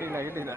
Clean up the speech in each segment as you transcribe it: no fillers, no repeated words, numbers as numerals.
കിട്ടിയില്ല.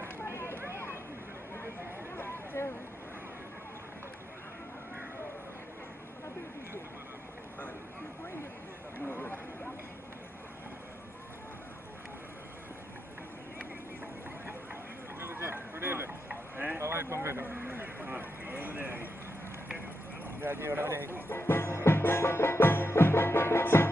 രാജി എവിടെ വരെ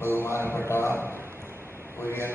ബഹുമാനപ്പെട്ട കുര്യൻ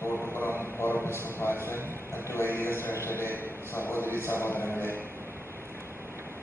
തോട്ടുപുറം ഓർപ്പിസ് പാച്ചൻ, മറ്റു വൈദിക ശ്രേഷ്ഠരെ, സഹോദരി സഹോദരങ്ങളെ,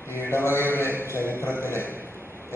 ഈ ഇടവകയുടെ ചരിത്രത്തിലെ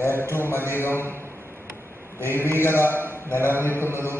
ഏറ്റവും അധികം ദൈവികത നിലനിൽക്കുന്നതും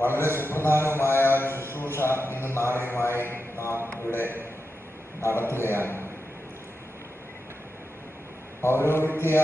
വളരെ സുപ്രധാനവുമായ ശുശ്രൂഷ ഇന്ന് നാളെയുമായി നാം ഇവിടെ നടത്തുകയാണ്. പൗരോഹിത്യ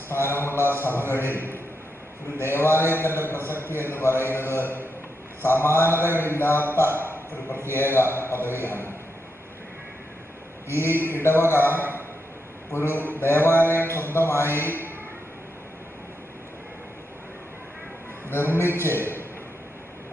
സ്ഥാനമുള്ള സഭകളിൽ ഒരു ദേവാലയത്തിന്റെ പ്രസക്തി എന്ന് പറയുന്നത് സമാനതകളില്ലാത്ത ഒരു പ്രത്യേക പദവിയാണ്. ഈ ഇടവക ഒരു ദേവാലയം സ്വന്തമായി നിർമ്മിച്ച്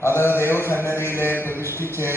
അത് ദൈവസന്നിധിയിലെ പ്രതിഷ്ഠിച്ച്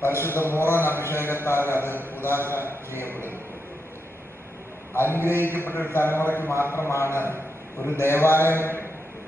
പരിശുദ്ധ മൂറൻ അഭിഷേകത്താൽ അത് ഉദാശ ചെയ്യപ്പെടുന്നു. അനുഗ്രഹിക്കപ്പെട്ട ഒരു തലമുറയ്ക്ക് മാത്രമാണ് ഒരു ദേവാലയം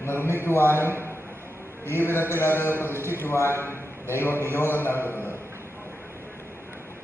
നിർമ്മിക്കുവാനും ഈ വിധത്തിൽ അത് പ്രതിഷ്ഠിക്കുവാനും ദൈവം നിയോഗം നൽകുന്നത്.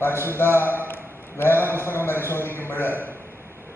പരിശുദ്ധ വേദപുസ്തകം പരിശോധിക്കുമ്പോൾ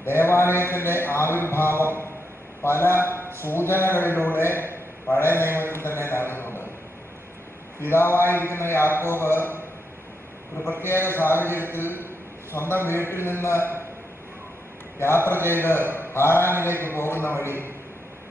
ദേവാലയത്തിന്റെ ആവിർഭാവം പല സൂചനകളിലൂടെ പഴയ നിയമത്തിൽ തന്നെ നൽകുന്നുണ്ട്. പിതാവായിരിക്കുന്ന യാക്കോബ് ഒരു പ്രത്യേക സാഹചര്യത്തിൽ സ്വന്തം വീട്ടിൽ നിന്ന് യാത്ര ചെയ്ത് ഹാരാനിലേക്ക് പോകുന്ന വഴി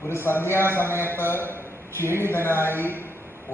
ഒരു സന്ധ്യാസമയത്ത് ക്ഷീണിതനായി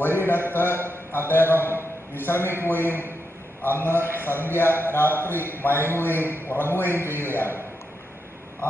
ഒരിടത്ത് അദ്ദേഹം വിശ്രമിക്കുകയും അന്ന് രാത്രി മയങ്ങുകയും ഉറങ്ങുകയും ചെയ്യുകയാണ്.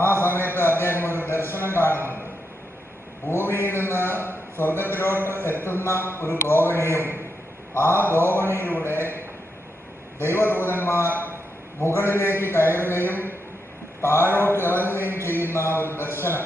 ആ സമയത്ത് അദ്ദേഹം ഒരു ദർശനം കാണുന്നുണ്ട്. ഭൂമിയിൽ നിന്ന് സ്വർഗത്തിലോട്ട് എത്തുന്ന ഒരു ഗോവണിയും ആ ഗോവണിയിലൂടെ ദൈവദൂതന്മാർ മുകളിലേക്ക് കയറുകയും താഴോട്ട് ഇറങ്ങുകയും ചെയ്യുന്ന ഒരു ദർശനം.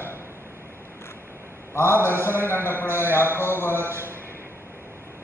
ആ ദർശനം കണ്ടപ്പോൾ യാക്കോബ്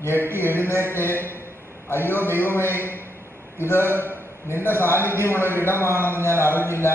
ഞെട്ടി എഴുന്നേറ്റ്, അയ്യോ ദൈവമേ, ഇത് നിന്റെ സാന്നിധ്യമുള്ള ഇടമാണെന്ന് ഞാൻ അറിഞ്ഞില്ല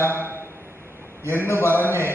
എന്ന് പറഞ്ഞ്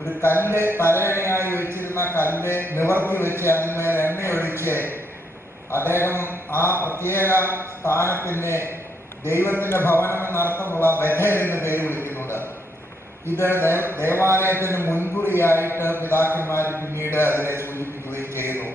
ഒരു കല്ല്, തലയണയായി വെച്ചിരുന്ന കല്ല് നിവർത്തി വെച്ച് അതിന്മേൽ എണ്ണയൊഴിച്ച് അദ്ദേഹം ആ പ്രത്യേക സ്ഥാനത്തിന് ദൈവത്തിന്റെ ഭവനം എന്നർത്ഥമുള്ള ബഥേൽ എന്ന് പേര് വിളിക്കുന്നുണ്ട്. ഇത് ദേവാലയത്തിന് മുൻകുറിയായിട്ട് പിതാക്കന്മാർ പിന്നീട് അതിനെ സൂചിപ്പിക്കുകയും ചെയ്യുന്നു.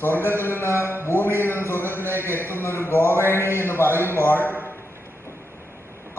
സ്വർഗത്തിൽ നിന്ന്, ഭൂമിയിൽ നിന്ന് സ്വർഗത്തിലേക്ക് എത്തുന്ന ഒരു ഗോവേണി എന്ന് പറയുമ്പോൾ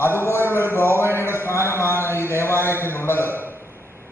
അതുപോലുള്ള ഒരു ഗോവേണിയുടെ സ്ഥാനമാണ് ഈ ദേവാലയത്തിനുള്ളത്.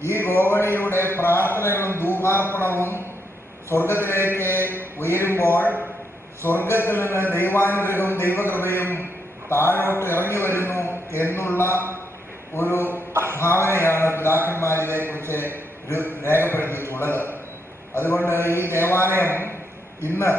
ഈ ഗോവണിയുടെ പ്രാർത്ഥനകളും ധൂപാർപ്പണവും സ്വർഗത്തിലേക്ക് ഉയരുമ്പോൾ സ്വർഗത്തിൽ നിന്ന് ദൈവാനുഗ്രഹവും ദൈവകൃപയും താഴോട്ട് ഇറങ്ങി വരുന്നു എന്നുള്ള ഒരു ഭാവനയാണ് പിതാക്കന്മാർ ഇതേക്കുറിച്ച് രേഖപ്പെടുത്തിയിട്ടുള്ളത്. അതുകൊണ്ട് ഈ ദേവാലയം ഇന്ന്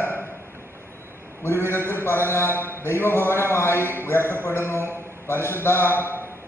ഒരു വിധത്തിൽ പറഞ്ഞാൽ ദൈവഭവനമായി ഉയർത്തപ്പെടുന്നു. പരിശുദ്ധ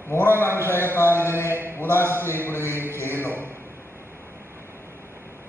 മൂറൻ അഭിഷേകത്താൽ ഇതിനെ ഉദാശ ചെയ്യപ്പെടുകയും ചെയ്യുന്നു.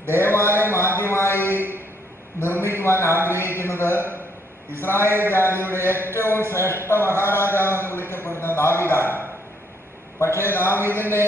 ദേവാലയം ആദ്യമായി നിർമ്മിക്കുവാൻ ആഗ്രഹിക്കുന്നത് ഇസ്രായേൽ ജാതിയുടെ ഏറ്റവും ശ്രേഷ്ഠ മഹാരാജാവ് എന്ന് വിളിക്കപ്പെടുന്ന ദാവീദാണ്. പക്ഷേ ദാവീദിന്റെ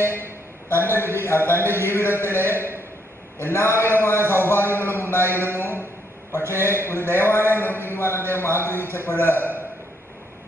തന്റെ ജീവിതത്തിലെ എല്ലാവിധമായ സൗഭാഗ്യങ്ങളും ഉണ്ടായിരുന്നു. പക്ഷേ ഒരു ദേവാലയം നിർമ്മിക്കുവാൻ അദ്ദേഹം ആഗ്രഹിച്ചപ്പോൾ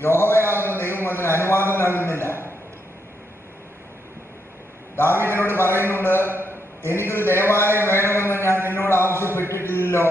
യഹോവയാകുന്ന ദൈവം അതിന് അനുവാദം നൽകുന്നില്ല. ദാവീദിനോട് പറയുന്നുണ്ട്, എനിക്കൊരു ദേവാലയം വേണമെന്ന് ഞാൻ നിന്നോട് ആവശ്യപ്പെട്ടിട്ടില്ലല്ലോ,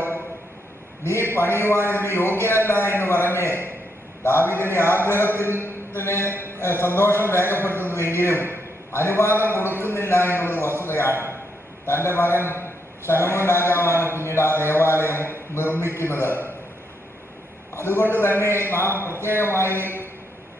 നീ പണിയുവാൻ ഇതിന് യോഗ്യനല്ല എന്ന് പറഞ്ഞ് ദാവീദിന്റെ ആഗ്രഹത്തിന് സന്തോഷം രേഖപ്പെടുത്തുന്നുവെങ്കിലും അനുവാദം കൊടുക്കുന്നില്ല എന്നുള്ളത് വസ്തുതയാണ്. തന്റെ മകൻ ശലോമോൻ രാജാവാണ് പിന്നീട് ആ ദേവാലയം നിർമ്മിക്കുന്നത്. അതുകൊണ്ട് തന്നെ നാം പ്രത്യേകമായി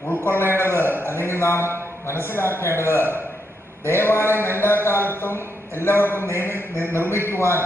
ഉൾക്കൊള്ളേണ്ടത്, അല്ലെങ്കിൽ നാം മനസ്സിലാക്കേണ്ടത്, ദേവാലയം എല്ലാ കാലത്തും എല്ലാവർക്കും നിർമ്മിക്കുവാൻ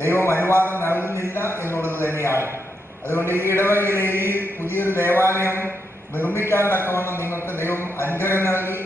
ദൈവം അനുവാദം നൽകുന്നില്ല എന്നുള്ളത് തന്നെയാണ്. അതുകൊണ്ട് ഈ ഇടവകയിലെ ഈ പുതിയൊരു ദേവാലയം നിർമ്മിക്കാൻ തക്കവണ്ണം നിങ്ങൾക്ക് ദൈവം അനുഗ്രഹം നൽകി.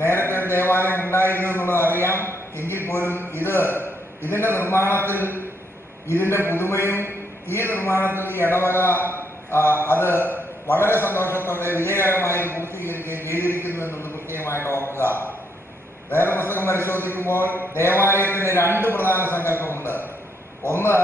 നേരത്തെ ഒരു ദേവാലയം ഉണ്ടായിരുന്നു എന്നുള്ളത് അറിയാം. എങ്കിൽ പോലും ഇതിന്റെ നിർമ്മാണത്തിൽ, ഇതിന്റെ പുതുമയും ഈ നിർമ്മാണത്തിൽ ഈ ഇടവക അത് വളരെ സന്തോഷത്തോടെ വിജയകരമായി പൂർത്തീകരിക്കുകയും ചെയ്തിരിക്കുന്നു എന്നുള്ളത് പ്രത്യേകമായിട്ട് ഓർക്കുക. വേറെ പുസ്തകം പരിശോധിക്കുമ്പോൾ ദേവാലയത്തിന് രണ്ട് പ്രധാന സങ്കല്പമുണ്ട്. ഒന്ന്,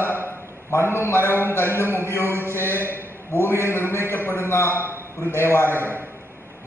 മണ്ണും മരവും കല്ലും ഉപയോഗിച്ച് ഭൂമിയിൽ നിർമ്മിക്കപ്പെടുന്ന ഒരു ദേവാലയം.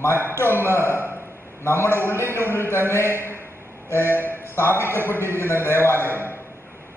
മറ്റൊന്ന്, നമ്മുടെ ഉള്ളിൻ്റെ ഉള്ളിൽ തന്നെ സ്ഥാപിക്കപ്പെട്ടിരിക്കുന്ന ദേവാലയം.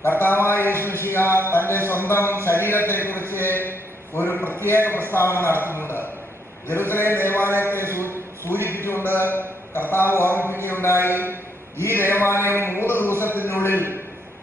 കർത്താവായ യേശു മിശിഹ തന്റെ സ്വന്തം ശരീരത്തെക്കുറിച്ച് ഒരു പ്രത്യേക പ്രസ്താവന നടത്തുന്നുണ്ട്. ജെറുസലേം ദേവാലയത്തെ സൂചിപ്പിച്ചുകൊണ്ട് കർത്താവ് ഓർമ്മിപ്പിക്കുകയുണ്ടായി, ഈ ദേവാലയം 3 ദിവസത്തിനുള്ളിൽ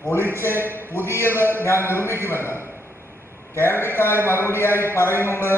പൊളിച്ച് പുതിയത് ഞാൻ നിർമ്മിക്കുമെന്ന്. കേൾവിക്കാർ മറുപടിയായി പറയുന്നുണ്ട്,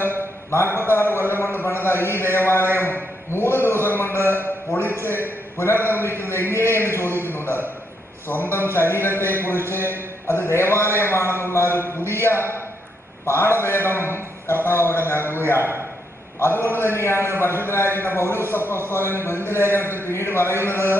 46 കൊല്ലം കൊണ്ട് പണിത ഈ ദേവാലയം 3 ദിവസം കൊണ്ട് പൊളിച്ച് പുനർനിർമ്മിക്കുന്നത് എങ്ങനെയെന്ന് ചോദിക്കുന്നുണ്ട്. സ്വന്തം ശരീരത്തെ കുറിച്ച് അത് ദേവാലയമാണെന്നുള്ള ഒരു പുതിയ പാഠഭേദം കർത്താവ് അവിടെ നൽകുകയാണ്. അതുകൊണ്ട് തന്നെയാണ് പരിശുദ്ധനായിരുന്ന പൗലോസ് അപ്പോസ്തലൻ കൊരിന്ത്യലേഖനത്തിൽ പിന്നീട് പറയുന്നത്,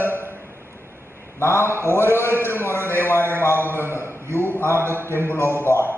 നാം ഓരോരുത്തരും ഓരോ ദേവാലയമാകുമെന്ന്. You are the temple of God.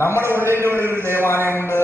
നമ്മുടെ ഉള്ളിൻ്റെ ഉള്ളിൽ ഒരു ദേവാലയമുണ്ട്.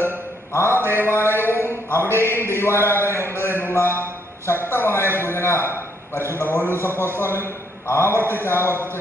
ആ ദേവാലയവും അവിടെയും ദൈവാരാധനയുണ്ട് എന്നുള്ള ശക്തമായ സൂചന പരിശുദ്ധ പൗലോസ് അപ്പോസ്തലൻ ആവർത്തിച്ച്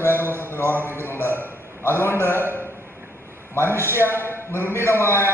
വേദപുസ്തകത്തിൽ ഓർമ്മിപ്പിക്കുന്നുണ്ട്. അതുകൊണ്ട് മനുഷ്യ നിർമ്മിതമായ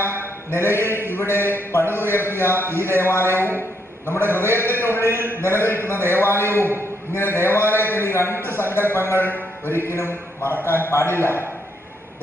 നിലയിൽ ഇവിടെ പണിതുയർത്തിയ ഈ ദേവാലയവും നമ്മുടെ ഹൃദയത്തിന്റെ ഉള്ളിൽ നിലനിൽക്കുന്ന ദേവാലയവും, ഇങ്ങനെ ദേവാലയത്തിന്റെ ഈ 2 സങ്കല്പങ്ങൾ ഒരിക്കലും മറക്കാൻ പാടില്ല.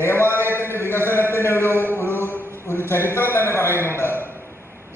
ദേവാലയത്തിന്റെ വികസനത്തിന്റെ ഒരു ചരിത്രം തന്നെ പറയുന്നുണ്ട്.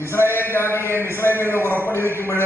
ഇസ്രായേൽ ജാതിയെ ഇസ്രായേലിൽ നിന്ന് പുറപ്പെടു വയ്ക്കുമ്പോൾ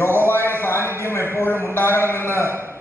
യഹോവയുടെ സാന്നിധ്യം എപ്പോഴും ഉണ്ടാകണമെന്ന്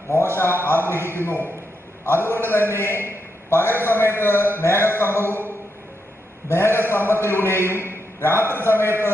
മോശ ആഗ്രഹിക്കുന്നു. അതുകൊണ്ട് തന്നെ പകൽ സമയത്ത് മേഘസ്തംഭത്തിലൂടെയും രാത്രി സമയത്ത്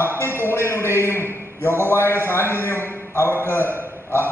അഗ്നിത്തൂണിലൂടെയും യഹോവയുടെ സാന്നിധ്യം അവർക്ക്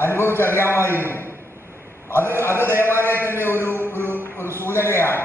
അനുഭവിച്ചറിയാമായിരുന്നു. അത് ദേവാലയത്തിന്റെ ഒരു ഒരു ഒരു സൂചനയാണ്.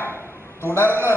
തുടർന്ന്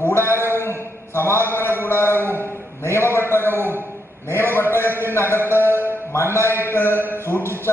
കൂടാരവും സമാഗമന കൂടാരവും നിയമപെട്ടകത്തിനകത്ത് മണ്ണായിട്ട് സൂക്ഷിച്ച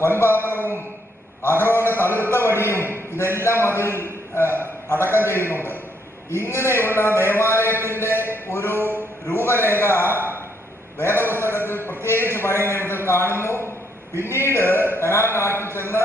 പൊൻപാത്രവും അഹരോന്റെ തളിർത്ത വടിയും ഇതെല്ലാം അതിൽ അടക്കം ചെയ്യുന്നുണ്ട്. ഇങ്ങനെയുള്ള ദേവാലയത്തിന്റെ ഒരു രൂപരേഖ വേദപുസ്തകത്തിൽ പ്രത്യേകിച്ച് പഴയ നിയമത്തിൽ കാണുന്നു. പിന്നീട് കനാൻ നാട്ടിൽ ചെന്ന്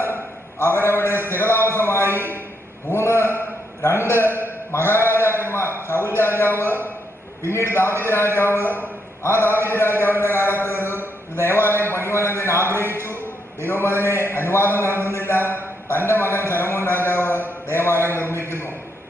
അവരവിടെ സ്ഥിരതാമസമായി 2 മഹാരാജാക്കന്മാർ, ശൗൽ രാജാവ്, പിന്നീട് ദാവീദ് രാജാവ്. ആ ദാവീദ് രാജാവിന്റെ കാലത്ത് ദേവാലയം പണിയുവാൻ ആഗ്രഹിച്ചു. ദൈവം അതിനെ അനുവാദം നൽകുന്നില്ല. തന്റെ മകൻ ശലോമോൻ രാജാവ് ദേവാലയം നിർമ്മിക്കുന്നു.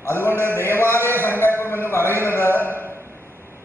അതുകൊണ്ട് ദേവാലയ സങ്കല്പം എന്ന് പറയുന്നത്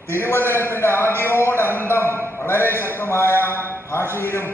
തിരുവചനത്തിന്റെ ആദ്യോടന്തം വളരെ ശക്തമായ ഭാഷയിലും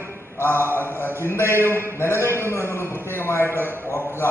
ചിന്തയിലും നിലനിൽക്കുന്നു എന്നത് പ്രത്യേകമായിട്ട് ഓർക്കുക.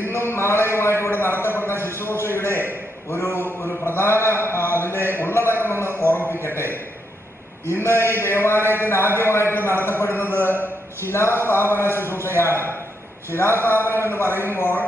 ഇന്നും നാളെയുമായിട്ടൂടെ നടത്തപ്പെടുന്ന ശുശ്രൂഷയുടെ ഒരു പ്രധാന അതിന്റെ ഉള്ളടക്കമെന്ന് ഓർമ്മിപ്പിക്കട്ടെ. ഇന്ന് ഈ ദേവാലയത്തിന് ആദ്യമായിട്ട് നടത്തപ്പെടുന്നത് ശിലാസ്ഥാപന ശുശ്രൂഷയാണ്. ശിലാസ്ഥാപനം എന്ന് പറയുമ്പോൾ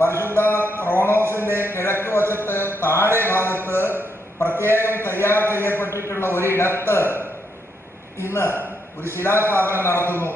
പരിശുദ്ധ ക്രോണോസിന്റെ കിഴക്ക് വശത്ത് താഴെ ഭാഗത്ത് പ്രത്യേകം തയ്യാർ ചെയ്യപ്പെട്ടിട്ടുള്ള ഒരിടത്ത് ഇന്ന് ഒരു ശിലാസ്ഥാപനം നടത്തുന്നു.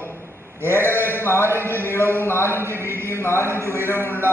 ഏകദേശം 4 ഇഞ്ച് നീളവും 4 ഇഞ്ച് വീതിയും 4 ഇഞ്ച് ഉയരമുള്ള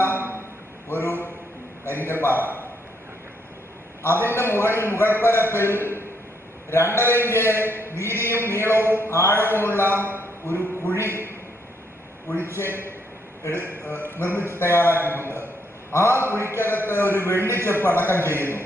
ഒരു കരിങ്കൽ പാറ. അതിന്റെ മുകൾപ്പരപ്പിൽ 2.5 ഇഞ്ച് വീതിയും നീളവും ആഴവുമുള്ള ഒരു കുഴിച്ച് നിർമ്മിച്ച് തയ്യാറാക്കിയിട്ടുണ്ട്. ആ കുഴിക്കകത്ത് ഒരു വെള്ളിച്ചെപ്പ് അടക്കം ചെയ്യുന്നു.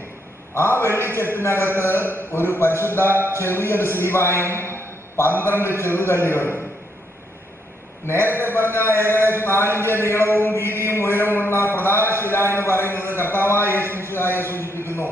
ആ വെള്ളിച്ചെപ്പിനകത്ത് ഒരു പരിശുദ്ധ ചെറിയൊരു ശ്രീവായും 12 ചെറുകല്ലുകളും. നേരത്തെ പറഞ്ഞ ഏകദേശം 4 ഇഞ്ച് നീളവും വീതിയും ഉയരമുള്ള പ്രധാന ശില എന്ന് പറയുന്നത് കർത്താവായ യേശു മിശിഹായെ സൂചിപ്പിക്കുന്നു.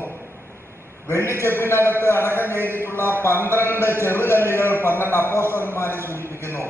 വെള്ളിച്ചെപ്പിനകത്ത് അടക്കം ചെയ്തിട്ടുള്ള 12 ചെറുകല്ലുകൾ 12 അപ്പോസ്തലന്മാരെ സൂചിപ്പിക്കുന്നു.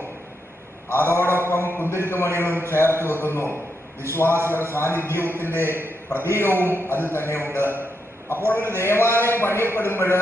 അതോടൊപ്പം കുന്തിരിക്കമണികളും ചേർത്ത് വെക്കുന്നു. വിശ്വാസികളുടെ സാന്നിധ്യത്തിന്റെ പ്രതീകവും അതിൽ തന്നെയുണ്ട്. അപ്പോൾ ഒരു ദേവാലയം പണിയപ്പെടുമ്പോൾ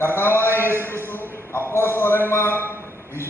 കർത്താവായ യേശു ക്രിസ്തു, അപ്പോസ്തലന്മാർ,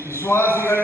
വിശ്വാസികൾ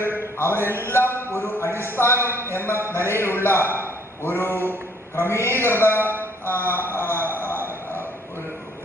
അവരെല്ലാം ഒരു അടിസ്ഥാനം എന്ന നിലയിലുള്ള ഒരു ക്രമീകൃത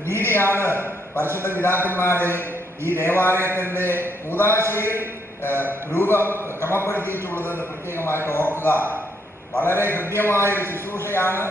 രീതിയാണ് പരിശുദ്ധ പിതാക്കന്മാരെ ഈ ദേവാലയത്തിന്റെ കൂദാശയിൽ ക്രമപ്പെടുത്തിയിട്ടുള്ളതെന്ന് പ്രത്യേകമായിട്ട് ഓർക്കുക. വളരെ ഹൃദ്യമായ ഒരു ശുശ്രൂഷയാണ്.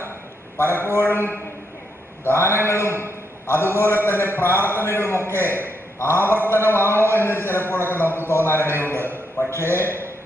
പലപ്പോഴും ഗാനങ്ങളും അതുപോലെ തന്നെ പ്രാർത്ഥനകളും ഒക്കെ ആവർത്തനമാണോ എന്ന് ചിലപ്പോഴൊക്കെ നമുക്ക് തോന്നാനിടയുണ്ട്. പക്ഷേ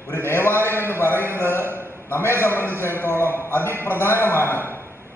ഒരു ദേവാലയം എന്ന് പറയുന്നത് നമ്മെ സംബന്ധിച്ചിടത്തോളം അതിപ്രധാനമാണ്.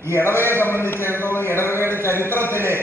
ഈ ഇടവകയെ സംബന്ധിച്ചിടത്തോളം ഇടവകയുടെ ചരിത്രത്തിലെ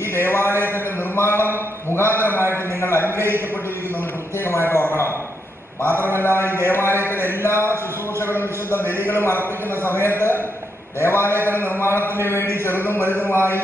ഈ ദേവാലയത്തിന്റെ നിർമ്മാണം മുഖാന്തരമായിട്ട് നിങ്ങൾ അനുഗ്രഹിക്കപ്പെട്ടിരിക്കുന്നത് പ്രത്യേകമായിട്ട് ഓർക്കണം. മാത്രമല്ല, ഈ ദേവാലയത്തിലെ എല്ലാ ശുശ്രൂഷകളും വിശുദ്ധ ബലികളും അർപ്പിക്കുന്ന സമയത്ത് ദേവാലയത്തിന്റെ നിർമ്മാണത്തിന് വേണ്ടി ചെറുതും വലുതുമായി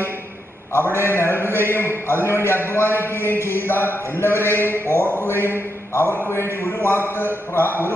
അവിടെ നൽകുകയും അതിനുവേണ്ടി അധ്വാനിക്കുകയും ചെയ്ത എല്ലാവരെയും ഓർക്കുകയും അവർക്ക് വേണ്ടി ഒരു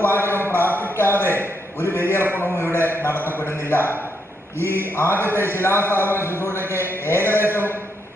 വാചകം പ്രാർത്ഥിക്കാതെ ഒരു ബലിയർപ്പണവും ഇവിടെ നടത്തപ്പെടുന്നില്ല. ഈ ആദ്യത്തെ ശിലാസ്ഥാപന ശുശ്രൂഷയ്ക്ക് ഏകദേശം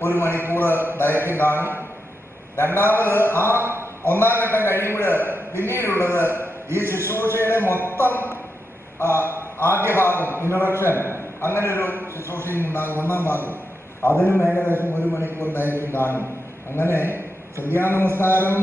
1 മണിക്കൂർ ദൈർഘ്യം കാണും. രണ്ടാമത് ആ 1ാം ഘട്ടം കഴിയുമ്പോൾ പിന്നീടുള്ളത് ഈ ശുശ്രൂഷയുടെ മൊത്തം ആദ്യ ഭാഗം, ഇൻട്രൊഡക്ഷൻ, അങ്ങനെ ഒരു ശുശ്രൂഷയും ഉണ്ടാകും. 1ാം ഭാഗം അതിനും ഏകദേശം 1 മണിക്കൂർ ദൈർഘ്യം കാണും. അങ്ങനെ സന്ധ്യാനമസ്കാരം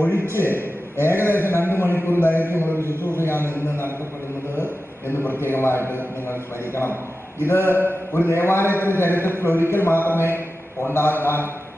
ഒഴിച്ച് ഏകദേശം 2 മണിക്കൂർ ദൈർഘ്യമുള്ള ഒരു ശുശ്രൂഷയാണ് ഇന്ന് നടത്തപ്പെടുന്നത് എന്ന് പ്രത്യേകമായിട്ട് നിങ്ങൾ സ്മരിക്കണം. ഇത് ഒരു ദേവാലയത്തിന്റെ ചരിത്രത്തിൽ ഒരിക്കൽ മാത്രമേ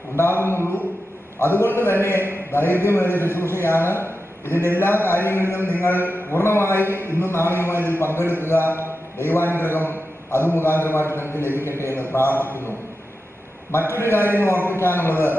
ഉണ്ടാകുന്നുള്ളൂ. അതുകൊണ്ട് തന്നെ ദൈർഘ്യമേറിയ ശുശ്രൂഷയാണ്. ഇതിന്റെ എല്ലാ കാര്യങ്ങളിലും നിങ്ങൾ പൂർണ്ണമായി ഇന്നും നാളെയുമായി ഇതിൽ പങ്കെടുക്കുക. ദൈവാനുഗ്രഹം അത് മുഖാന്തരമായിട്ട് നിങ്ങൾക്ക് ലഭിക്കട്ടെ എന്ന് പ്രാർത്ഥിക്കുന്നു. മറ്റൊരു കാര്യം ഓർമ്മിക്കാനുള്ളത്,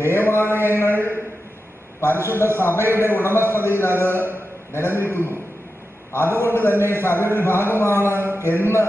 ദേവാലയങ്ങൾ പരിശുദ്ധ സഭയുടെ ഉടമസ്ഥതയിൽ അത് നിലനിൽക്കുന്നു. അതുകൊണ്ട് തന്നെ സഭയുടെ ഭാഗമാണ് എന്ന്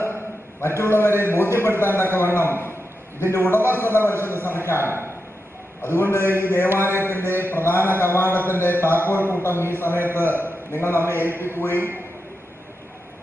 മറ്റുള്ളവരെ ബോധ്യപ്പെടുത്താൻ തക്കവണ്ണം ഇതിന്റെ ഉടമസ്ഥത പരിശുദ്ധ സഭയ്ക്കാണ്. അതുകൊണ്ട് ഈ ദേവാലയത്തിന്റെ പ്രധാന കവാടത്തിന്റെ താക്കോൽ കൂട്ടം ഈ സമയത്ത് നിങ്ങൾ നമ്മെ ഏൽപ്പിക്കുകയും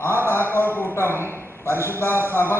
ആ താക്കോൽ കൂട്ടം പരിശുദ്ധ സഭ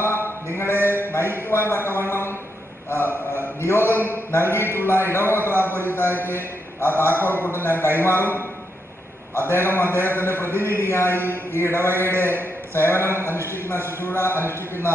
നിങ്ങളെ നയിക്കുവാൻ തക്കവണ്ണം നിയോഗം നൽകിയിട്ടുള്ള ഇടവമെത്രാപ്പൊലീത്തായ്ക്ക് ആ താക്കോൽക്കൂട്ടം ഞാൻ കൈമാറും. അദ്ദേഹത്തിന്റെ പ്രതിനിധിയായി ഈ ഇടവകയുടെ സേവനം അനുഷ്ഠിക്കുന്ന, ശുശ്രൂഷ അനുഷ്ഠിക്കുന്ന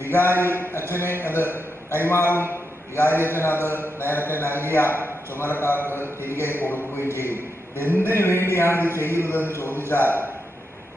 വികാരി അച്ഛനെ അത് കൈമാറും. വികാരി അച്ഛൻ അത് നേരത്തെ നൽകിയ ചുമതലക്കാർക്ക് തിരികെ കൊടുക്കുകയും ചെയ്യും. എന്തിനു വേണ്ടിയാണ് ഇത് ചെയ്യുന്നതെന്ന് ചോദിച്ചാൽ,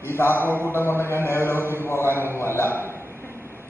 ഈ താക്കോൽക്കൂട്ടം കൊണ്ട് ഞാൻ ദേവലോകത്തേക്ക് പോകാനൊന്നുമല്ല.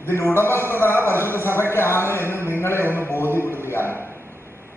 ഇതിന്റെ ഉടമസ്ഥത പരിശുദ്ധ സഭയ്ക്കാണ് എന്ന് നിങ്ങളെ ഒന്ന് ബോധ്യപ്പെടുത്തുകയാണ്.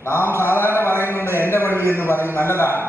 നാം സാധാരണ പറയുന്നുണ്ട് എന്റെ പള്ളി എന്ന് പറയും, നല്ലതാണ്.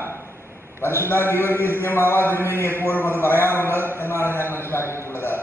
പരിശുദ്ധ ഗീവർഗീസ് ബാബ തിരുമേനി എപ്പോഴും അത് പറയാറുണ്ട് എന്നാണ് ഞാൻ മനസ്സിലാക്കിയിട്ടുള്ളത്.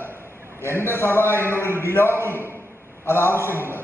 എന്റെ സഭ എന്നുള്ളൊരു ബിലോങ്ങിങ് അത് ആവശ്യമുണ്ട്.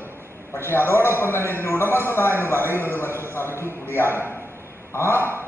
പക്ഷെ അതോടൊപ്പം തന്നെ ഇതിന്റെ ഉടമസ്ഥത എന്ന് പറയുന്നത് പരിശുദ്ധ സഭയ്ക്ക് കൂടിയാണ്.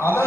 അത്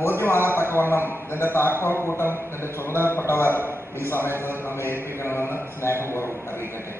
ബോധ്യമാകത്തക്കവണ്ണം ഇതിന്റെ താക്കോൽക്കൂട്ടം, ഇതിന്റെ ചുമതലപ്പെട്ടവർ ഈ സമയത്ത് നമ്മെ ഏൽപ്പിക്കണമെന്ന് സ്നേഹപൂർവ്വം അറിയിക്കട്ടെ.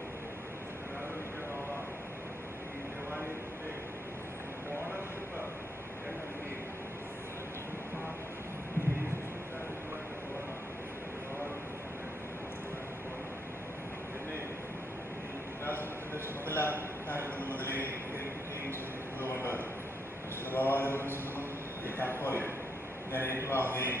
ഞാൻ ഏറ്റുവാങ്ങുകയും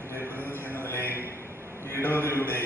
എൻ്റെ പ്രതിനിധി എന്ന നിലയിൽ ഈ ഇടവകയുടെ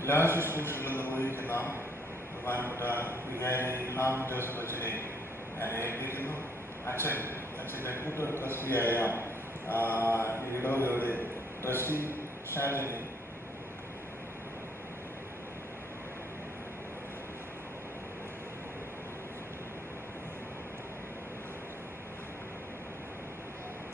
എല്ലാ ശുശ്രൂഷകളും നിർവഹിക്കുന്ന പ്രധാനപ്പെട്ട വികാരി ജോസഫ് അച്ഛനെ ഞാൻ ഏൽപ്പിക്കുന്നു. അച്ഛൻ്റെ കൂട്ട ട്രസ്റ്റിയായ ഈ ഇടവകയുടെ ട്രസ്റ്റി ഷാജിനെ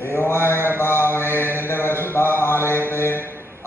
ദൈവമായ കർത്താവേ, നിന്റെ പരിശുദ്ധ ആലയത്തെ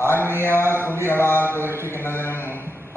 ആത്മീയ സ്തുതികളാൽ പ്രതിഷ്ഠിക്കുന്നതിനും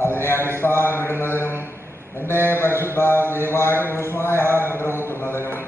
അതിനെ അടിസ്ഥാനമിടുന്നതിനും നിന്റെ പരിശുദ്ധ ദൈവായ മുദ്രകുത്തുന്നതിനും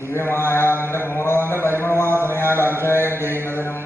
ദിവ്യമായ നിന്റെ മൂറോന്റെ പരിമളവാസനയാൽ അഭിഷേകം ചെയ്യുന്നതിനും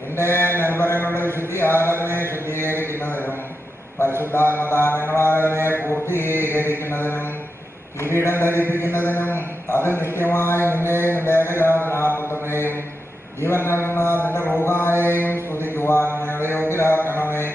നിന്റെ നിർഭരങ്ങളുടെ വിശുദ്ധിയാൽ അതിനെ ശുദ്ധീകരിക്കുന്നതിനും പരിശുദ്ധാത്മദാനങ്ങളാൽ അതിനെ പൂർത്തീകരിക്കുന്നതിനും കിരീടം ധരിപ്പിക്കുന്നതിനും അത് നിത്യമായ നിന്റെ ഏകജാതനാമത്വത്തെയും ജീവൻ നൽകുന്ന നിന്റെ റൂഹായെയും സ്തുതിക്കുവാൻ ഞങ്ങളെ യോഗ്യരാക്കണമേ.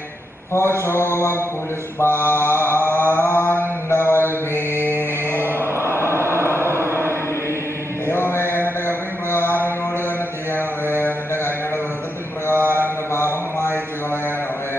ദൈവമേ, എന്റെ കർമ്മ പ്രകാരനോട് തന്നെ ചെയ്യണമേ. നിന്റെ കരുണയുടെ വൃത്തത്തിൽ പ്രകാരം എന്റെ പാപം മായിച്ചു കളയണമേ.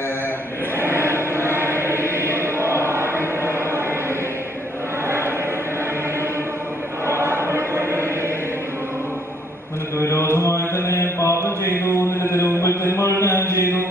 നിനക്ക് വിരോധമായി തന്നെ പാപം ചെയ്തു, നിന്റെ തിരുമുമ്പിൽ തിന്മകൾ ഞാൻ ചെയ്തു.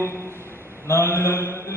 എന്നാൽ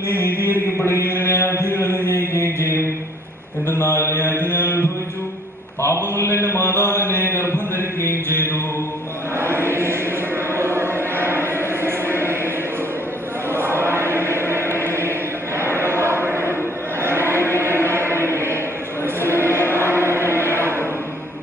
നീ നീതീകരിക്കപ്പെടുകയും ന്യായാധികളെ ജയിക്കുകയും ചെയ്യും. എന്തെന്നാൽ ന്യായാധികൾ അനുഭവിച്ചു, പാപങ്ങളിൽ എന്റെ മാതാവിനെ ഗർഭം ധരിക്കുകയും ചെയ്തു.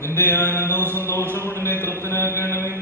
എന്റെ ആനന്ദവും സന്തോഷം കൊണ്ട് എന്നെ തൃപ്തനാക്കണമേ.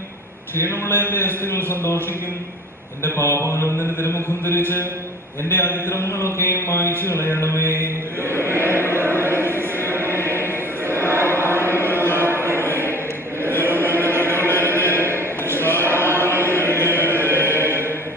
ക്ഷീണമുള്ള എന്റെ അസ്ഥികൾ സന്തോഷിക്കും. എന്റെ പാപങ്ങളും നിന്റെ തിരുമുഖം ധരിച്ച് എന്റെ അതിക്രമങ്ങളൊക്കെയും മായ്ച്ചു കളയണമേ.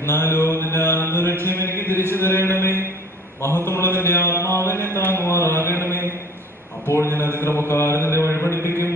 എന്നാലോ നിന്റെ ആനന്ദരക്ഷയും എനിക്ക് തിരിച്ചു തരണമേ. മഹത്വമുള്ള നിന്റെ ആത്മാവിനെ താങ്ങുമാറാകണമേ. അപ്പോൾ ഞാൻ അതിക്രമക്കാരൻ നിന്റെ വഴി പഠിപ്പിക്കും,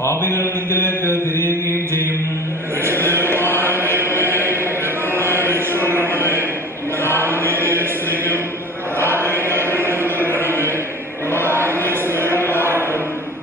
പാപികൾ നിങ്കിലേക്ക് തിരിയുകയും ചെയ്യും.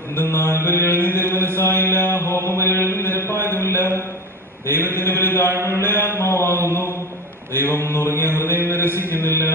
എന്തെന്നാൽ ബലികളിൽ നീ തിരുമനസ്സായില്ല, ഹോമബലികളിൽ നീ നിരപ്പായതുമില്ല. ദൈവത്തിന്റെ ബലി താഴ്മയുള്ള ആത്മാവാകുന്നു. ദൈവം നുറുങ്ങിയ ഹൃദയം നിരസിക്കുന്നില്ല.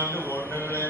ശലോമോന്റെ കോട്ടകളെ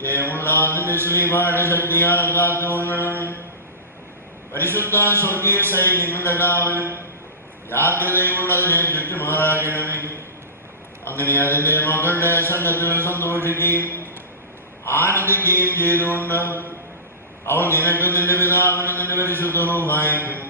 ജയമുള്ള നിന്റെ ശ്രീപാട് ശക്തിയാൽ കാത്തുകൊള്ളണമേ. പരിശുദ്ധ സ്വർഗീയ സൈന്യങ്ങളുടെ കാവലും ജാഗ്രതയുള്ളതിനെ ചുറ്റുമാറാകണമേ. അങ്ങനെ അതിന്റെ മകളുടെ സംഘത്തിൽ സന്തോഷിക്കുകയും ആനന്ദിക്കുകയും ചെയ്തുകൊണ്ട് അവൾ നിനക്കും നിന്റെ പിതാവിനും നിന്റെ പരിശുദ്ധവുമായിരിക്കും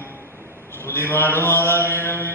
സ്തുതി പാടുമാറാകണമേ.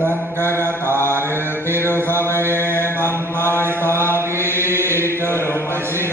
തങ്കരതാരിൽ തിരുസഭയെ നന്നായി സ്ഥാപിച്ചൊരു മശിഹ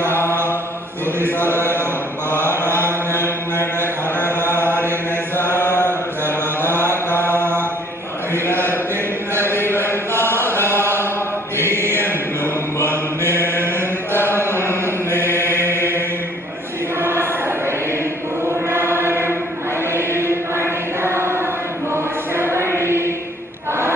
സ്തുതിസകലം പാടാൻ ഞങ്ങളുടെ കടലാരിനെ സജ്ജലതാക്കാം. അഖിലത്തിന്റെ ദിവനാഥ, നീ എന്നും വന്ദേൻ തന്നെ.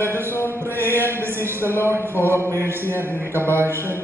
Let us all pray and beseech the Lord for mercy and compassion.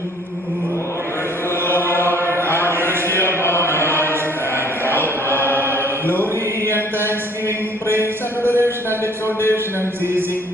Glory and thanksgiving, praise and adoration and exaltation unceasing.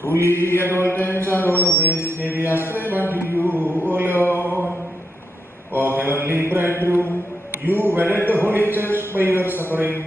Truly at all times and always may we ascribe unto you, O Lord. O heavenly bridegroom, you wedded the Holy Church by your suffering,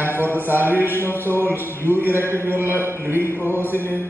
and for the salvation of souls, you erected your living cross in it.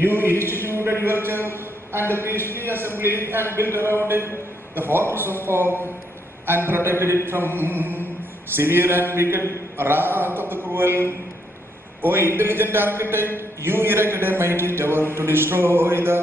You instituted your church and the priestly assembly and built around it the fortress of hope and protected it from severe and wicked wrath of the cruel. O intelligent architect, you erected a mighty tower to destroy the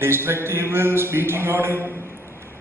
destructive wills beating on it.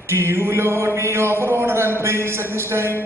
To you, Lord, we offer honor and praise at this time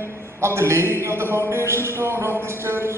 of the laying of the foundation stone of this church,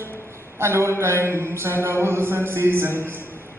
and all times and hours and seasons,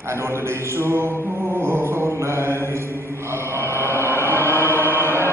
and all the days of our life.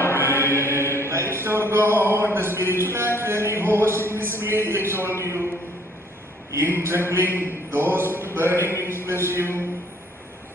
Amen. Thanks to God, the spiritual and very host invisibly exalt you. In trembling, those with burning wings bless you.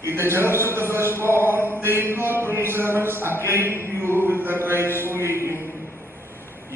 In the church of the firstborn, the incorporeal servants acclaim you with the thrice holy hymn.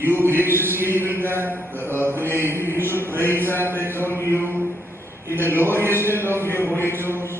You graciously will that the earthly you should praise and exalt you in the glorious tent of your holy church,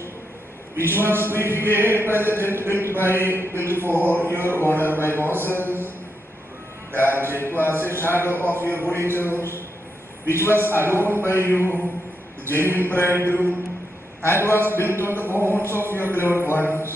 which was prefigured by the tent built for your honor by Moses. That tent was a shadow of your holy church, which was adorned by you, the genuine bridegroom, and was built on the bones of your beloved ones,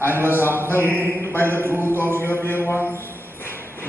and was upheld by the truth of your dear ones.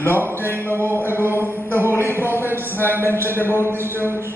Long time ago, the holy prophets had mentioned about this church.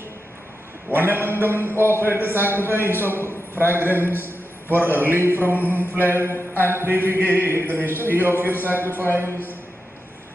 One among them offered the sacrifice of fragrance for early from flood and prefigured the mystery of your sacrifice.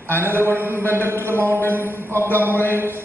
Another one went up to the mountain of the Amorites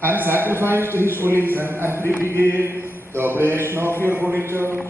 and sacrificed his holy son and prefigured the operation of your holy church.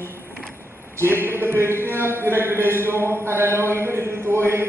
Jacob the patriarch erected a stone and anointed it with oil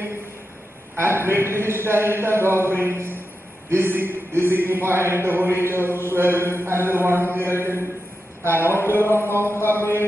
and created his tithe and offerings. This signified the holy church, where another one erected an altar on Mount Carmel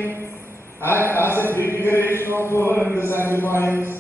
and as a prefiguration of the sacrifice.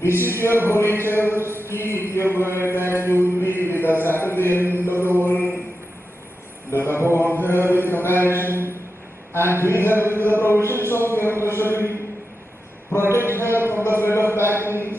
Visit your holy church, keep your word, and you will be with us at the end of the world. Look upon her with compassion, and feed her with the provisions of your treasury. Protect her from the flood of darkness,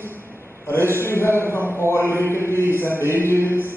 rescue her from all difficulties and dangers,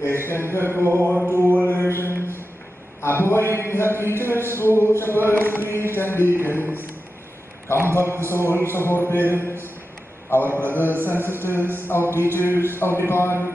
extend her God to all nations, appoint her teachers, schools, shepherds, priests, and deacons. Comfort the souls of our parents, our brothers and sisters, our teachers, our departed,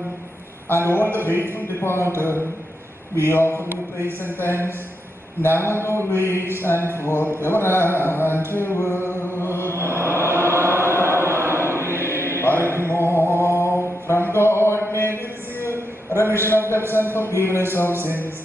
and all the faithful departed. We offer you praise and thanks, now and always, and forever and ever. From God may we receive remission of debts and forgiveness of sins,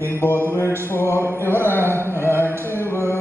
in both words forever and ever.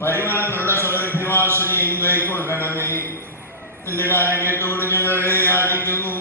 പരിമളങ്ങളുടെ സൗരഭ്യവാസനയും കൈക്കൊള്ളണമേ. നിന്റെ കാരുണ്യത്തോട് ഞങ്ങളെ യാചിക്കുന്നു.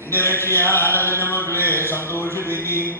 നിന്റെ രക്ഷയാൽ അതിന്റെ മക്കളെ സന്തോഷിപ്പിക്കുകയും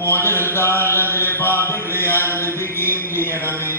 മോചനത്താൽ അതിലെ പാപികളെ ആനന്ദിപ്പിക്കുകയും ചെയ്യണമേ.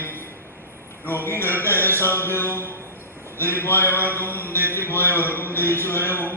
രോഗികൾക്ക് സൗഖ്യവും, പോയവർക്കും തെറ്റിപ്പോയവർക്കും തിരിച്ചുവരവും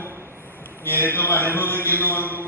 ഞെരുക്കം അനുഭവിക്കുന്നവർക്കും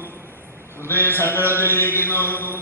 ഹൃദയ സങ്കടത്തിലിരിക്കുന്നവർക്കും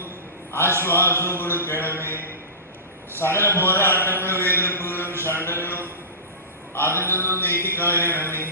ആശ്വാസവും കൊടുക്കണമേ. സകല പോരാട്ടങ്ങളും എതിർപ്പുകളും ശണ്ഡകളും അതിൽ നിന്നും നീക്കിക്കളയണമേ.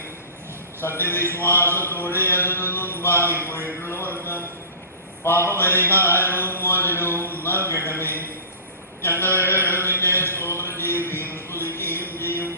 സത്യവിശ്വാസത്തോടെ അതിൽ നിന്നും വാങ്ങിപ്പോയിട്ടുള്ളവർക്ക് പാപപരിഹാരവും മോചനവും നൽകണമേ. ഞങ്ങൾ നിന്നെ സ്തോത്രം ചെയ്യുകയും സ്തുതിക്കുകയും ചെയ്യും.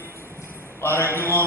പറയുമോ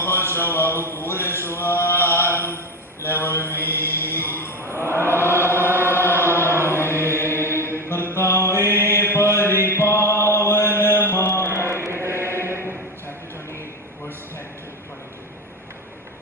കർത്താവേ പരിപാവനമായ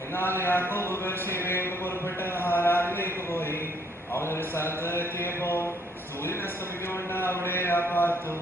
എന്നാൽ യാക്കോബ് ബേർശേബയിൽ പുറപ്പെട്ട് ഹാരാനിലേക്ക് പോയി. അവനൊരു സ്ഥലത്ത് എത്തിയപ്പോൾ സൂര്യൻ അസ്തമിക്കൊണ്ട് അവിടെ പാർത്തു.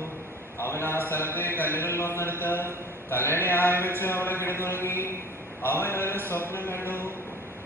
അവൻ ആ സ്ഥലത്തെ കല്ലുകളിൽ ഒന്നെടുത്ത് കല്ലടയായി വെച്ച് അവിടെ കിടന്നുറങ്ങി. അവൻ ഒരു സ്വപ്നം കണ്ടു.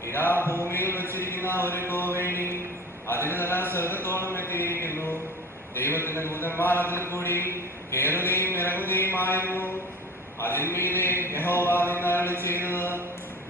ഇതാ ഭൂമിയിൽ വെച്ചിരിക്കുന്ന ഒരു കോവേണി, അതിന് നല്ല സ്വർഗത്തോളം എത്തിയിരിക്കുന്നു. ദൈവത്തിന്റെ ദൂതന്മാർ അതിൽ കൂടി കയറുകയും ഇറങ്ങുകയുമായിരുന്നു. അതിന്മീതെ യഹോവ നിന്നരുളി ചെയ്തത്,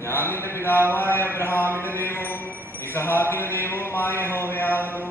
ഞാൻ നിന്റെ പിതാവായ അബ്രഹാമിന്റെ ദൈവവും ഇസഹാക്കിന്റെ ദൈവവുമായ യഹോവയാകുന്നു.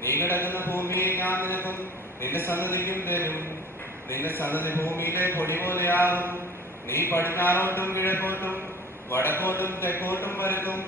നീ കിടക്കുന്ന ഭൂമിയെ ഞാൻ നിനക്കും നിന്റെ സന്തതിക്കും തരും. നിന്റെ സന്തതി ഭൂമിയിലെ പൊടി പോലെയാകും. നീ പടിഞ്ഞാറോട്ടും കിഴക്കോട്ടും വടക്കോട്ടും തെക്കോട്ടും പരത്തും.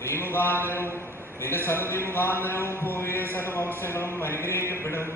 നീ മുഖാന്തരവും നിന്റെ സന്തതി മുഖാന്തരവും ഭൂമിയിലെ സർവവംശങ്ങളും അനുഗ്രഹിക്കപ്പെടും.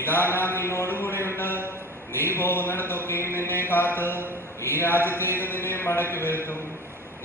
ഇതാ ഞാൻ നിന്നോടുകൂടെയുണ്ട്. നീ പോകുന്നിടത്തൊക്കെയും നിന്നെ കാത്ത് ഈ രാജ്യത്തേക്ക് നിന്നെ മടക്കി വരുത്തും.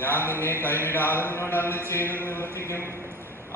ഞാൻ നിന്നെ കൈവിടാതെ നിന്നോട് അരുളി ചെയ്ത് നിവർത്തിക്കും.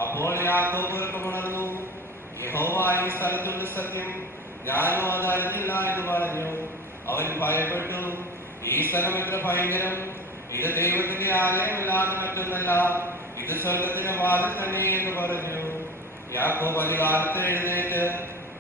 അപ്പോൾ യാക്കോബ് ഉണർന്നു. യഹോവ ഈ സ്ഥലത്തുണ്ട് സത്യം, ഞാനോ അത് അറിഞ്ഞില്ല എന്ന് പറഞ്ഞു. അവൻ ഭയപ്പെട്ടു. ഈ സ്ഥലം എത്ര ഭയങ്കരം! ഇത് ദൈവത്തിന്റെ ആലയമല്ലാതെ മറ്റൊന്നല്ല, ഇത് സ്വർഗത്തിന്റെ വാതിൽ തന്നെ എന്ന് പറഞ്ഞു. യാക്കോബ് അധികാലത്ത് എഴുന്നേറ്റ്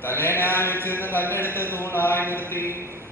തലേനായി വെച്ചിരുന്ന കല്ലെടുത്ത് തൂണായി നിർത്തി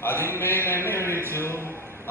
അതിന്മേൽ എണ്ണയൊഴിച്ചു.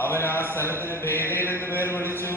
അവൻ ആ സ്ഥലത്തിന് ബേഥേൽ എന്ന് പേർ വിളിച്ചു.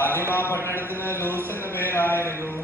ആദ്യം ആ പട്ടണത്തിന് ലൂസ് എന്ന പേരായിരുന്നു.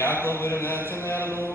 യാക്കോബ് ഒരു നേർച്ച നേർന്നു.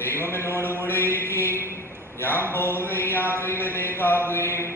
ദൈവം എന്നോടുകൂടെ ഇരിക്കുകയും ഞാൻ പോകുന്ന ഈ യാത്രയിൽ എന്നെ കാക്കുകയും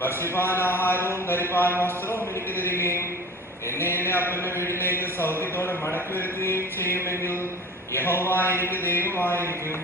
ഭക്ഷിപ്പാൻ ആഹാരവും ധരിപ്പാൻ വസ്ത്രവും എനിക്ക് തരികയും എന്നെ എന്റെ അപ്പന്റെ വീട്ടിലേക്ക് സൗഖ്യത്തോടെ മടക്കി വരുത്തുകയും ചെയ്യുമെങ്കിൽ യഹോവ എനിക്ക് ദൈവമായിരിക്കും.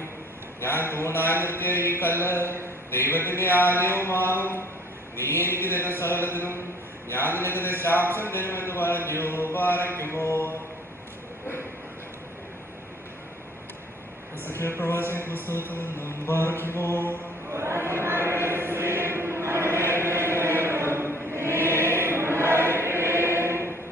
ഞാൻ തൂണായി നിർത്തിയ ഈ കല്ല് ദൈവത്തിന്റെ ആലയവുമാകും. നീ എനിക്ക് തരുന്ന സകലത്തിനും ഞാൻ നിനക്ക് ദശാംശം തരുമെന്ന് പറഞ്ഞു. പാലിക്കുമോ പ്രവാചകൻ പുസ്തകത്തിൽ നിന്നും പാലിക്കുമോ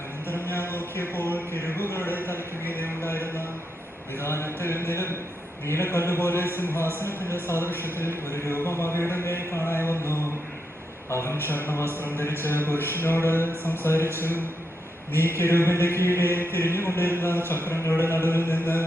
അനന്തരം ഞാൻ നോക്കിയപ്പോൾ കിരുബുകളുടെ തലയ്ക്ക് മീതെ ഉണ്ടായിരുന്ന വിധാനത്തിൽ നീലക്കല്ലുപോലെ സിംഹാസനത്തിന്റെ സാദൃശ്യത്തിൽ ഒരു രൂപം അവയുടെ മേൽ കാണാൻ വന്നു. അവൻ സ്വർണ്ണവസ്ത്രം ധരിച്ച് പുരുഷനോട് സംസാരിച്ചു. നീ കിരൂബിന്റെ കീഴെ തിരിഞ്ഞുകൊണ്ടിരുന്ന ചക്രങ്ങളുടെ നടുവിൽ നിന്ന്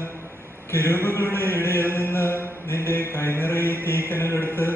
കിരൂബുകളുടെ ഇടയിൽ നിന്ന് നിന്റെ കൈനിറയി തീക്കനലെടുത്ത്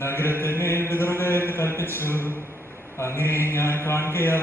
നഗരത്തിന്മേൽ വിതറുക എന്ന് കൽപ്പിച്ചു. അങ്ങനെ ഞാൻ കാണുകയാൽ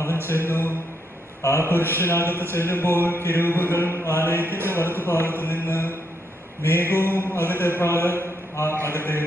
അവൻ ചെന്നു. ആ പുരുഷനകത്ത് ചെല്ലുമ്പോൾ കിരൂബുകൾ ആലയത്തിന്റെ വലതു ഭാഗത്ത് നിന്ന് മേഘവും അകത്തെ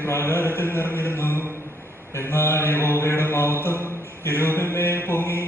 പ്രാകാരത്തിൽ നിറഞ്ഞിരുന്നു. എന്നാൽ യഹോവയുടെ മഹത്വം കിരൂബിന്മേൽ പൊങ്ങി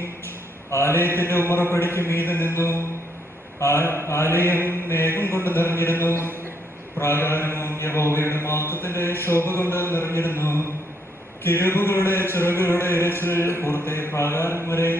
ആലയത്തിന്റെ ഉമ്മറപ്പടിക്ക് മീതെ നിന്നു. ആലയം മേഘം കൊണ്ട് നിറഞ്ഞിരുന്നു. പ്രാകാരവും യഹോവയുടെ മഹത്വത്തിന്റെ ശോഭ കൊണ്ട് നിറഞ്ഞിരുന്നു. കിരൂബുകളുടെ ചിറകുകളുടെ ഇരച്ചിൽ പുറത്തെ പ്രാകാരം വരെ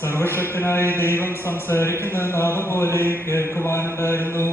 സർവശക്തനായ ദൈവം സംസാരിക്കുന്ന നാദം പോലെ കേൾക്കുവാനുണ്ടായിരുന്നു.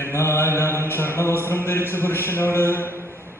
എന്നാൽ അവൻ സ്വർണ്ണവസ്ത്രം ധരിച്ച പുരുഷനോട്,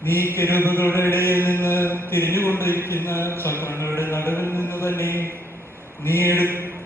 നീ കിരൂബുകളുടെ ഇടയിൽ നിന്ന് തിരിഞ്ഞുകൊണ്ടിരിക്കുന്ന ചക്രങ്ങളുടെ നടുവിൽ നിന്ന് തന്നെ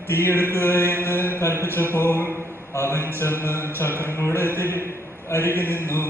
തീയെടുക്കുക എന്ന് കൽപ്പിച്ചപ്പോൾ അവൻ ചെന്ന് ചക്രങ്ങളുടെ അരികെ നിന്നു.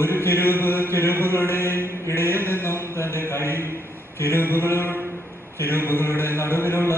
ഒരു കിരൂബുകളുടെ ഇടയിൽ നിന്നും തന്റെ കൈ കിരൂബുകളുടെ നടുവിലുള്ള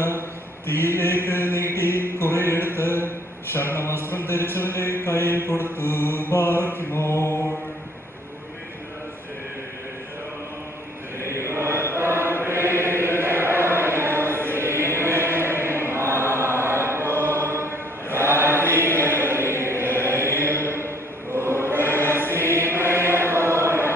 തീയിലേക്ക് നീട്ടി കുറെ എടുത്ത് സ്വർണ്ണവസ്ത്രം ധരിച്ചവന്റെ കയ്യിൽ കൊടുത്തു. പാർക്കുമോ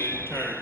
in turn,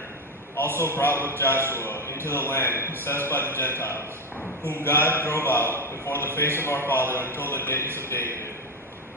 also brought with Joshua into the land possessed by the Gentiles, whom God drove out before the face of our father until the days of David,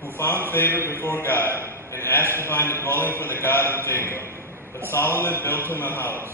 who found favor before God and asked to find a dwelling for the God of Jacob. But Solomon built him a house.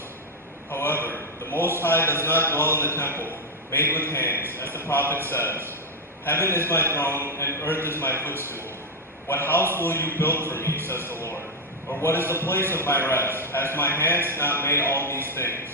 However, the Most High does not dwell in the temple made with hands, as the prophet says, "Heaven is my throne, and earth is my footstool. What house will you build for me, says the Lord? Or what is the place of my rest? Has my hands not made all these things?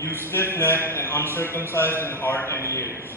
You stiff-necked and uncircumcised in heart and ears,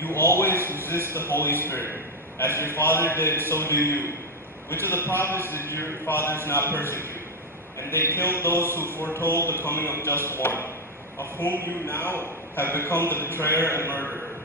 you always resist the Holy Spirit. As your father did, so do you. Which of the prophets did your fathers not persecute? And they killed those who foretold the coming of just one, of whom you now have become the betrayer and murderer,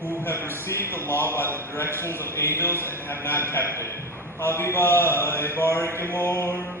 who have received the law by the directions of angels and have not kept it. Habibai Barkimor.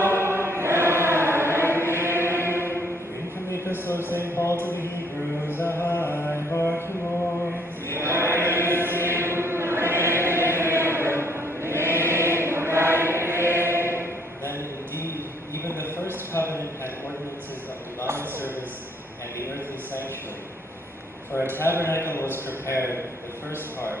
For a tabernacle was prepared, the first part,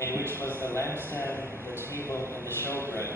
in which was the lampstand, the table, and the showbread,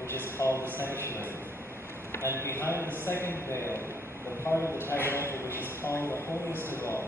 which is called the sanctuary. And behind the second veil, the part of the tabernacle which is called the holiest of all,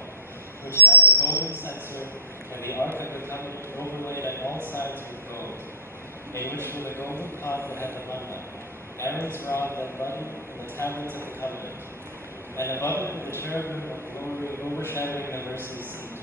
which had the golden censer and the ark of the covenant overlaid on all sides with gold, in which were the golden pot that had the manna, Aaron's rod that budded, and the tablets of the covenant. And above it were the cherubim of glory overshadowing the mercy seat.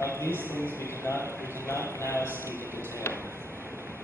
Of these things we cannot now speak in detail.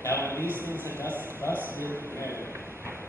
Now when these things had thus been prepared,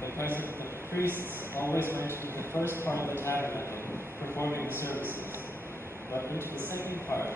the priests always went into the first part of the tabernacle, performing the services. But into the second part,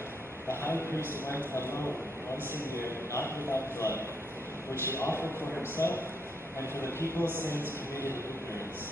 the high priest went alone once a year, not without blood, which he offered for himself and for the people's sins committed in ignorance.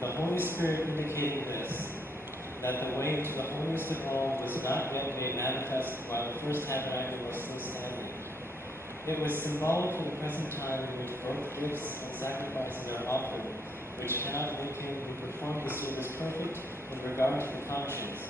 The Holy Spirit indicating this, that the way to the holiest of all was not yet made manifest while the first tabernacle was still standing. It was symbolic for the present time in which both gifts and sacrifices are offered, which cannot make him who performed the service perfect in regard to the conscience,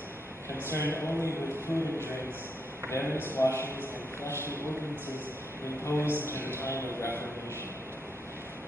concerned only with food and drinks, various washings, and fleshly ordinances imposed until the time of Reformation.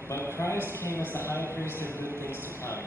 But Christ came as the high priest of good things to come,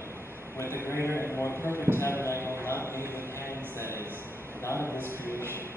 with the greater and more perfect tabernacle not made with hands, that is, not of this creation.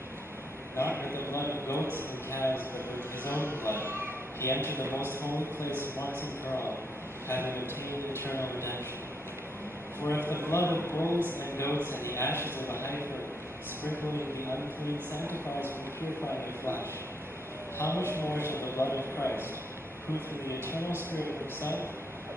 Not with the blood of goats and calves, but with his own blood, he entered the most holy place once and for all, having obtained eternal redemption. For if the blood of bulls and goats and the ashes of a heifer sprinkled in the unclean sanctifies and purifying the flesh, how much more shall the blood of Christ, who through the eternal Spirit himself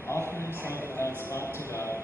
offered himself without spot to God,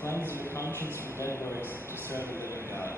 cleanse your conscience from dead works to serve the living God.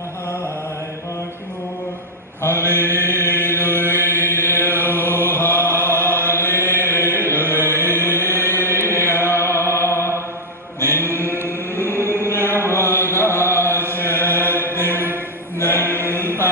Ahai, Barkimor. Hallelujah, hallelujah. നിന്നവകാശത്തിൻ നന്മനേടി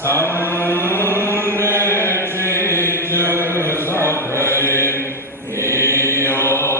സംരക്ഷിച്ചു സഭയെ നീയോർക്കണമേ.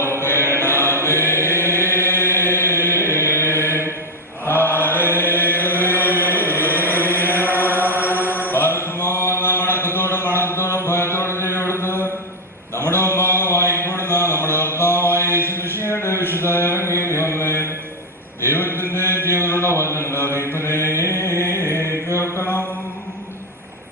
Hallelujah.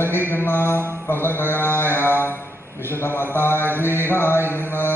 പ്രസംഗിക്കുന്ന പ്രസംഗകനായ വിശുദ്ധ മത്തായി ശ്ലീഹായിൽ നിന്ന്.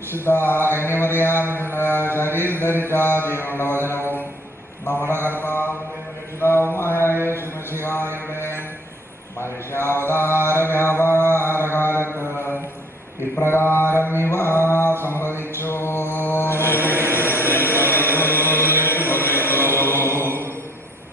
വിശുദ്ധ കന്യമറിയാമിൽ നിന്ന് ശരീരം ധരിച്ച ജീവനുള്ള വചനവും നമ്മുടെ കർത്താവും രക്ഷിതാവുമായ യേശു മിശിഹായുടെ മനുഷ്യാവതാര വ്യാപാര കാലത്ത് ഇപ്രകാരം ഇവ സംഭവിച്ചു.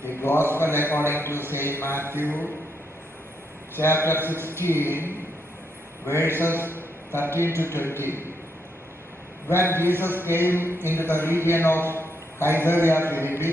The Gospel according to Saint Matthew, chapter 16, verses 13 to 20. When Jesus came into the region of Caesarea Philippi,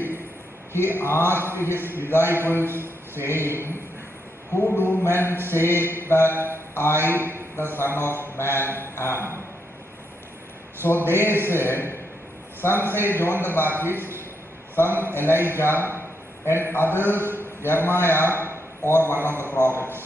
he asked his disciples, saying, "Who do men say that I, the Son of Man, am?" So they said, "Some say John the Baptist, some Elijah, and others Jeremiah or one of the prophets."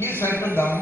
He said to them,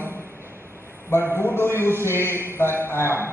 "But who do you say that I am?"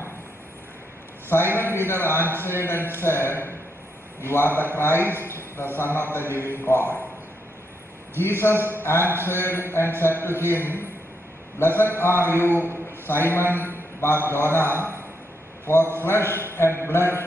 Simon Peter answered and said, "You are the Christ, the Son of the living God." Jesus answered and said to him, "Blessed are you, Simon Bar-Jonah, for flesh and blood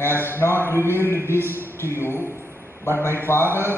has not revealed this to you, but my Father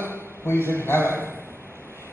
who is in heaven.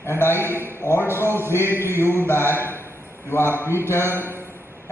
And I also say to you that you are Peter,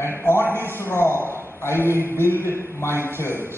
and on this rock I will build my church,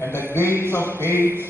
and the gates of Hades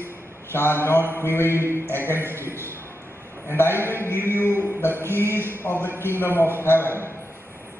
shall not prevail against it. And I will give you the keys of the kingdom of heaven,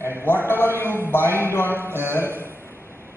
and whatever you bind on earth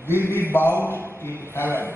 will be bound in heaven,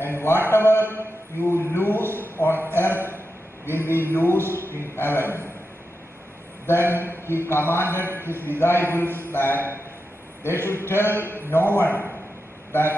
and whatever you loose on earth will be loosed in heaven." Then he commanded his disciples that they should tell no one that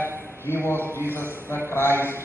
he was Jesus the Christ.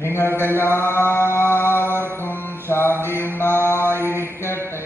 നിങ്ങൾക്കെല്ലാവർക്കും ശാന്തി ഉണ്ടായിരിക്കട്ടെ.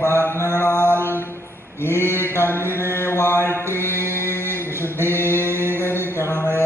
പ്രാർത്ഥനകളാൽ ഈ കല്ലിനെ വാഴ്ത്തി വിശുദ്ധീകരിക്കണമേ.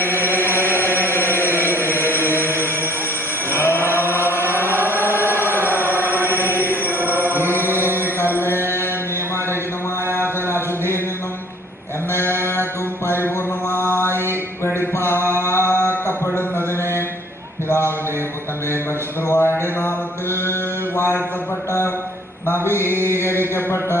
നവീകരിക്കപ്പെട്ട്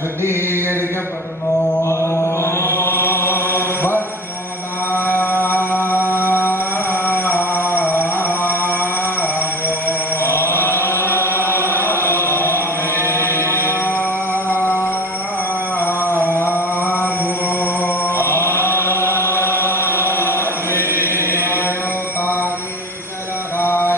ശുദ്ധീകരിക്കപ്പെടുന്നു.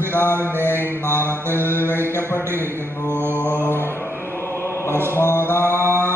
പിതാവിന്റെയും നാമത്തിൽ വയ്ക്കപ്പെട്ടിരിക്കുന്നു. ഭസ്മോദാ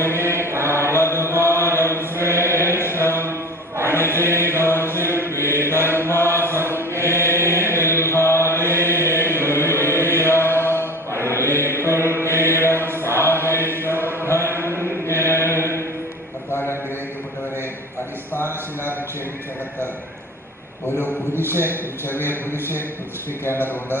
ചെറിയ കുരിശ് പ്രതിഷ്ഠിക്കേണ്ടതുണ്ട്.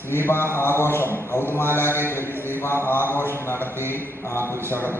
ശ്ലീബ ആഘോഷം ഔദുമാലാകെ ചൊല്ലി ശ്ലീബ ആഘോഷം നടത്തി ആ കുരിശ് അവിടെ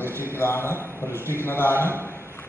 പ്രതിഷ്ഠിക്കുന്നതാണ്.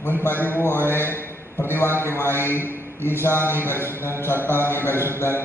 മുൻ പതിവ് പോലെ പ്രതിവാക്യമായി ഈശാ നീ പരിശുദ്ധൻ, ചട്ട നീ പരിശുദ്ധൻ,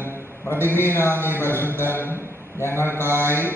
പ്രതിബീന നീ പരിശുദ്ധൻ, ഞങ്ങൾക്കായി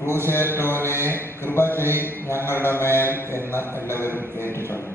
ക്രൂശേറ്റോനെ കൃപ ചെയ് ഞങ്ങളുടെ മേൽ എന്ന് എല്ലാവരും ഏറ്റുചൊല്ലുന്നു.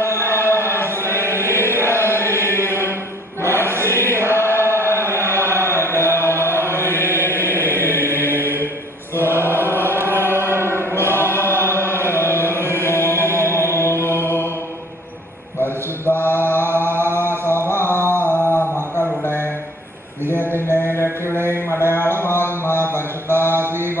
രക്ഷയുടെയും അടയാളമാകുന്ന പരിശുദ്ധ ദീപ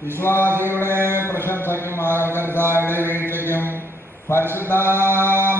വിശ്വാസിയുടെ പ്രശംസയ്ക്കും ആകർഷയുടെ വീഴ്ചയ്ക്കും പരിശുദ്ധ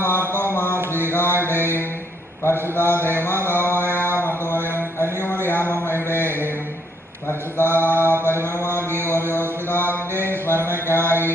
മാർത്തോമാ ശ്രീകാരുടെയും പരിശുദ്ധ ദേവമാതാവായ മർത്തോയും കന്യാമറിയാമ്മയുടെയും പരിശുദ്ധ പരിമളമാകിയോപിതാവിന്റെ സ്മരണയ്ക്കായി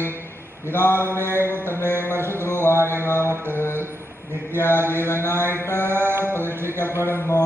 പിതാവിന്റെ പുത്രന്റെ പരിശുദ്ധവാഴി നാമത്തിൽ നിത്യജീവനായിട്ട് പ്രതിഷ്ഠിക്കപ്പെടുന്നു.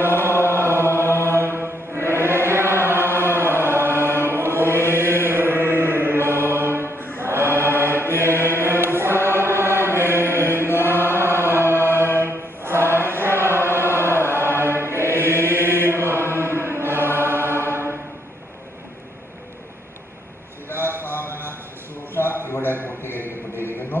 ഇവിടെ പൂർത്തീകരിക്കപ്പെട്ടിരിക്കുന്നു.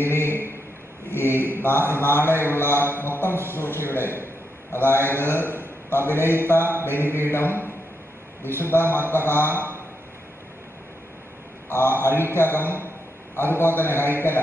ഇനി ഈ നാളെയുള്ള മൊത്തം ശുശ്രൂഷയുടെ, അതായത് തബിലയിത്ത ബലിപീഠം, വിശുദ്ധ മത്തഹ, അഴിക്കകം, അതുപോലെ തന്നെ ഹൈക്കല,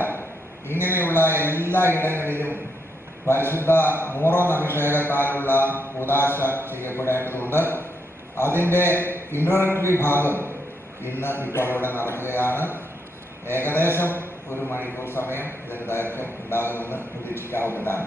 ഇങ്ങനെയുള്ള എല്ലാ ഇടങ്ങളിലും പരിശുദ്ധ മൂറോൻ അഭിഷേകത്താലുള്ള ഉദാശ ചെയ്യപ്പെടേണ്ടതുണ്ട്. അതിൻ്റെ ഇൻട്രോഡക്ടറി ഭാഗം ഇന്ന് ഇപ്പോൾ ഇവിടെ നടക്കുകയാണ്. ഏകദേശം 1 മണിക്കൂർ സമയം ഇതിന് ദൈർഘ്യം ഉണ്ടാകുമെന്ന് പ്രതീക്ഷിക്കാവുന്നതാണ്.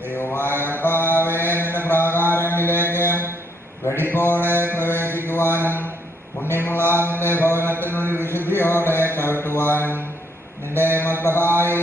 ദൈവമായ കർത്താവേ, നിന്റെ പ്രാകാരങ്ങളിലേക്ക് വെടിപ്പോടെ പ്രവേശിക്കുവാനും പുണ്യമുള്ള നിന്റെ ഭവനത്തിനുള്ളിൽ വിശുദ്ധിയോടെ ചവിട്ടുവാനും നിന്റെ മദ്ബഹായി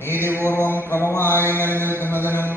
നീതിപൂർവം ക്രമമായി നിലനിൽക്കുന്നതിനും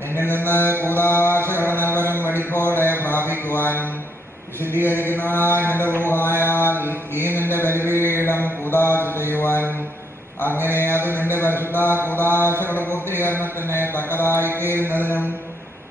നിന്നിൽ നിന്ന് കൂതാശകളുടെ നൽവരും വെടിപ്പോടെ പ്രാപിക്കുവാനും വിശുദ്ധീകരിക്കുന്നവനായ നിന്റെ ഊഹായാൽ ഈ നിന്റെ ബലിപീഠം കൂതാശ ചെയ്യുവാനും അങ്ങനെ അത് നിന്റെ പരിശുദ്ധ കൂതാശകളുടെ പൂർത്തീകരണത്തിന് തക്കതായി തീരുന്നതിനും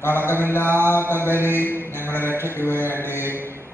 കളങ്കമില്ലാത്ത ബലി ഞങ്ങളുടെ രക്ഷയ്ക്ക് വേണ്ടി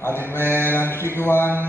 അതിന്മേൽ അനുഷ്ഠിക്കുവാനും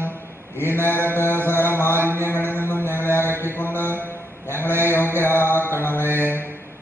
ഈ നേരത്ത് സകല മാലിന്യങ്ങളിൽ നിന്നും ഞങ്ങളെ അകറ്റിക്കൊണ്ട് ഞങ്ങളെ യോഗ്യരാക്കണമേ.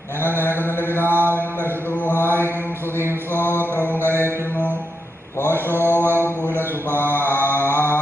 ഞങ്ങൾ നിനക്ക് നിന്റെ പിതാവിനും പരിശുദ്ധവും സ്തുതിയും സ്തോത്രവും കരയറ്റുന്നു. പാദങ്ങൾ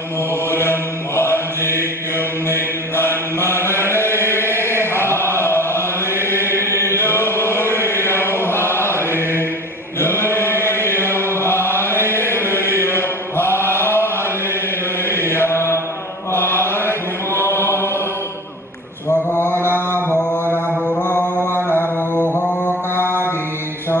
സ്വബോല ബോല ബുറോവല റൂഹോ കാദീശോ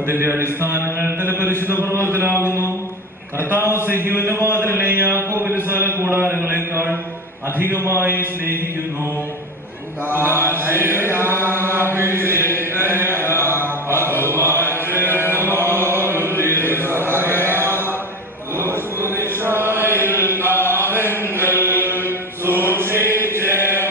അതിന്റെ അടിസ്ഥാനങ്ങൾ തന്റെ പരിശുദ്ധ പർവ്വതത്തിലാകുന്നു. കർത്താവ് സഹീവന്റെ വാതിലിനെ യാക്കോബിന്റെ സകല കൂടാരങ്ങളെക്കാൾ അധികമായി സ്നേഹിക്കുന്നു.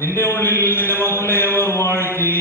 നിന്റെ ഉള്ളിൽ നിന്റെ മക്കളെ അവർ വാഴ്ത്തി.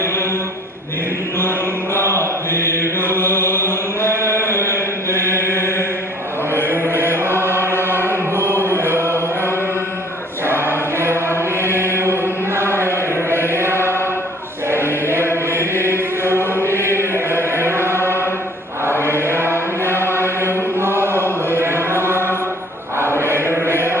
അവരുടെ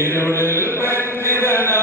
ഇരുളിൽ ബന്ധിതനാകാൻ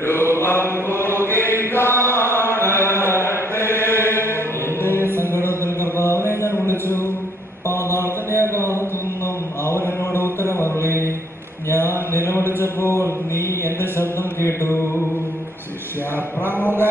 രൂപം പോകി കാണട്ടെ. എന്റെ സങ്കടത്തിൽ കർത്താവിനെ ഞാൻ വിളിച്ചു. പാതാളത്തിന്റെ അഗാധത്തിൽ നിന്നും അവൻ എന്നോട് ഉത്തരമരുളി. ഞാൻ നിലവിളിച്ചപ്പോൾ നീ എന്റെ ശബ്ദം കേട്ടു. ശിഷ്യപ്രമുഖന്മാർ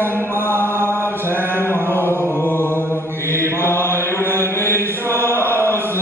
ഈമായുടെ വിശ്വാസത്തിൽ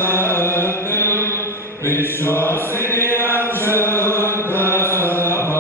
വിശ്വാസിനിയാം ശുദ്ധസഭ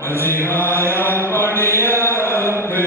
മസിഹായാൽ പണിയപ്പെട്ടു.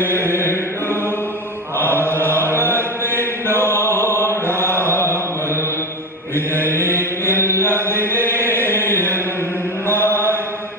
ആദാരത്തിനോടാമൽ വിജയിക്കില്ലതിനെ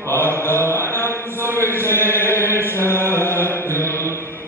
വാഗ്ദാനം സുവിശേഷത്തിൽ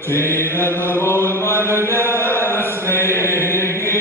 ചെയ്തതുപോൽ മനുജ സ്നേഹി.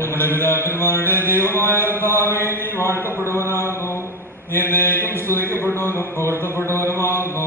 ഞങ്ങളുടെ പിതാക്കന്മാരുടെ ദൈവമായ കർത്താവേ, നീ വാഴ്ത്തപ്പെടുവാനാകുന്നു. നീ എന്നേക്കും സ്തുതിക്കപ്പെടുവാനും പുകഴ്ത്തപ്പെടുവാനുമാകുന്നു.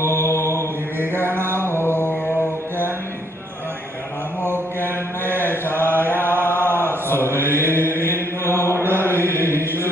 സഭയെ നിന്നോടറിയിച്ചു,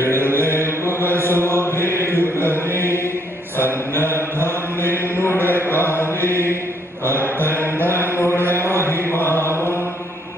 എഴുന്നേൽക്കുക, ശോഭിക്കുക നീ. സന്നദ്ധം നിന്നുടെ കാലി, കർത്തൻ തന്നുടെ മഹിമാവും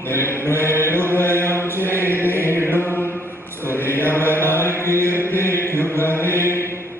നിന്മേലുദയം ചെയ്തിടും. സ്തുതിയവനായി കീർത്തിക്കുക നീ.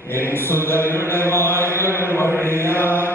നിൻ സുതരുടെ വായ്കൾ വഴിയായി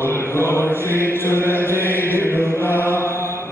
ഉദ്ഘോഷിച്ചുര ചെയ്തിടുക.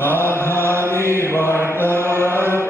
നാഥാ നീ വാഴ്ത്തപ്പെട്ടോ.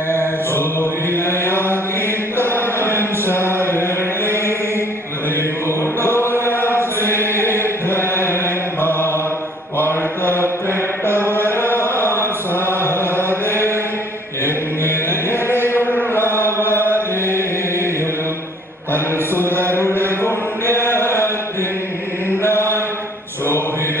ശോഭിത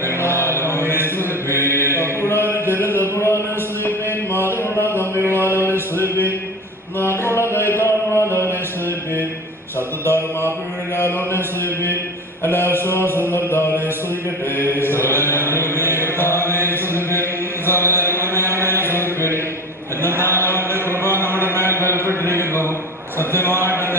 Amen.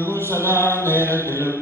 അങ്ങ് സദാ നേരത്തിലും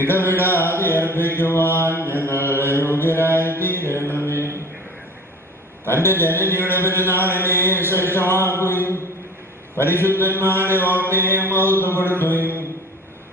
ഇടവിടാതെ അർപ്പിക്കുവാൻ ഞങ്ങളെ യോഗ്യരായി തീരണമേ. തന്റെ ജനനിയുടെ പെരുന്നാളിനെ ശ്രേഷ്ഠമാക്കുകയും പരിശുദ്ധന്മാരുടെ ഓർമ്മയെ മഹത്വപ്പെടുത്തുകയും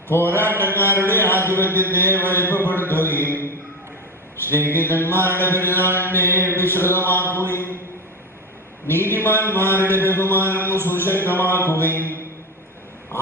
പോരാട്ടക്കാരുടെ ആധിപത്യത്തെ വലിപ്പപ്പെടുത്തുകയും സ്നേഹിതന്മാരുടെ പെരുന്നാളിനെ വിശ്രുതമാക്കുകയും നീതിമാന്മാരുടെ ബഹുമാനം സുശക്തമാക്കുകയും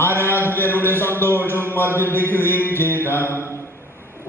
ആരാധകരുടെ സന്തോഷം വർദ്ധിപ്പിക്കുകയും ചെയ്ത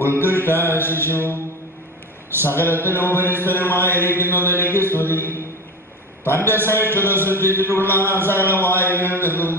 ഉത്കൃഷ്ട ശിശു സകലത്തിനും പരിസ്ഥലമായിരിക്കുന്നതിലേക്ക് സ്തുതി. തന്റെ ശ്രേഷ്ഠത സൃഷ്ടിച്ചിട്ടുള്ള സകലവായകളിൽ നിന്നും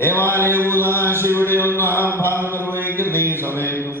ദേവാലയയുടെ ഒന്നാം ഭാഗം നിർവഹിക്കുന്ന ഈ സമയത്തും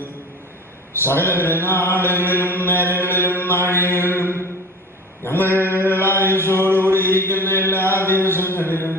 സകല പെരുന്നാളുകളിലും നേരങ്ങളിലും നാഴികകളിലും ഞങ്ങൾ ആയുസ്സോടുകൂടി ഇരിക്കുന്ന എല്ലാ ദിവസങ്ങളിലും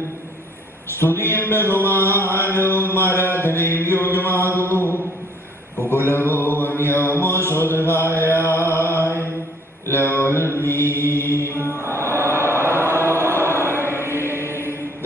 സ്തുതിയും ബഹുമാനവും ആരാധനയും യോഗ്യമാകുന്നു.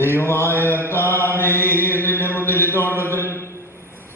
ദൈവമായ കർത്താവേ, നിന്റെ മുന്തിരിത്തോട്ടത്തിൽ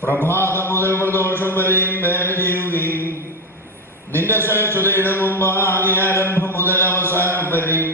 പ്രഭാതം മുതൽ പ്രദോഷം വരെയും വേല ചെയ്യുകയും നിന്റെ ശ്രേഷ്ഠതയുടെ മുമ്പാകെ ആരംഭം മുതൽ അവസാനം വരെയും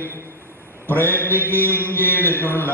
പ്രയത്നിക്കുകയും ചെയ്തിട്ടുള്ള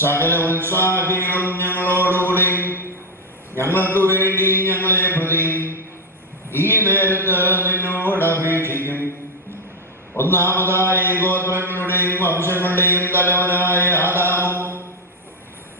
സകല ഉത്സാഹികളും ഞങ്ങളോടുകൂടി ഞങ്ങൾക്ക് വേണ്ടി ഞങ്ങളെ പ്രതി ഈ നേരത്ത് നിന്നോട് അപേക്ഷിക്കും. ഒന്നാമതായി ഗോത്രങ്ങളുടെയും വംശങ്ങളുടെയും തലവനായ ആദാമും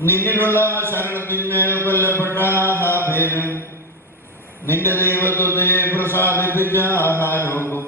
നിന്നിലുള്ള ശരണത്തിന്മേൽ കൊല്ലപ്പെട്ട ഹാബേലും നിന്റെ ദൈവത്വത്തെ പ്രസാദിപ്പിച്ച ഹാനോക്കും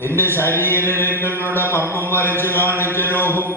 നിന്റെ ശരീരങ്ങളുടെ മർമ്മം വരച്ച് കാണിച്ച നോഹും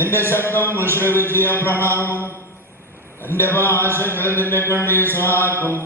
നിന്റെ ശബ്ദം ശ്രവിച്ച അബ്രഹാമും എന്റെ ഭാഷകൾ നിന്റെ കണ്ണി ഇസ്ഹാക്കും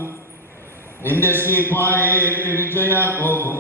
നിന്റെ സ്ലീപ്പായെ ഗ്രഹിച്ച യാക്കോബും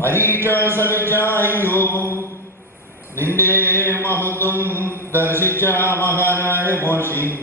പരീക്ഷ സഹിച്ച അയ്യോബും നിന്റെ മഹത്വം ദർശിച്ച മഹാനായ മോശയും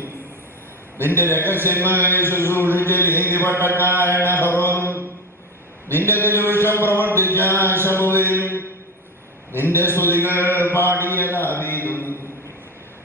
നിന്റെ രഹസ്യങ്ങളെ ശുശ്രൂഷിച്ച നീതിപട്ടക്കാരൻ അഹറോനും നിന്റെ തിരുവിഷം പ്രവർത്തിച്ച ശമൂവേലും നിന്റെ സ്തുതികൾ പാടിയ ദാവീദും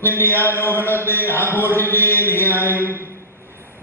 നിന്റെ ആരോഹണത്തെ ആഘോഷിച്ച ഏലിയായും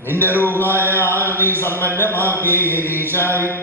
നിന്റെ റൂഹായ നീ സമ്പന്നമാക്കിയ എലീശായും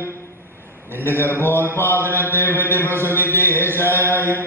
നിന്റെ ഗർഭോത്പാദനത്തെ പറ്റി പ്രസംഗിച്ച യേശായായും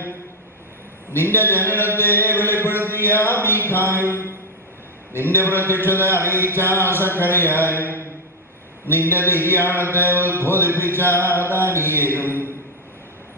നിന്റെ ജനനത്തെ വെളിപ്പെടുത്തിയ മീഖായും നിന്റെ പ്രത്യക്ഷത അറിയിച്ച സഖറിയായും നിന്റെ നിര്യാണത്തെ ഉദ്ബോധിപ്പിച്ച ദാനിയേലും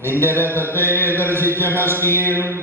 നിന്റെ രഥത്തെ ദർശിച്ച ഹസ്കിയേലും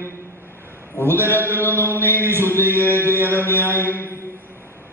ഉദരത്തിൽ നിന്നും നീ വിശുദ്ധീകരിച്ച യെരമ്യായും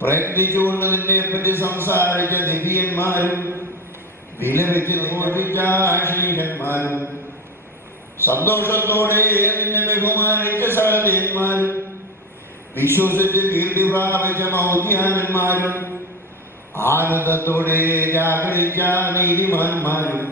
പ്രയത്നിച്ചുകൊണ്ട് നിന്നെ പറ്റി സംസാരിച്ച ദിവ്യന്മാരും വിലപിച്ച് ഘോഷിച്ച ശ്രീഹന്മാരും സന്തോഷത്തോടെ നിന്നെ ബഹുമാനിച്ച സകലന്മാരും വിശ്വസിച്ച് കീർത്തി പ്രാപിച്ച മൗദ്യാനന്മാരും ആനന്ദത്തോടെ ജാഗരിച്ച നീതിമാന്മാരും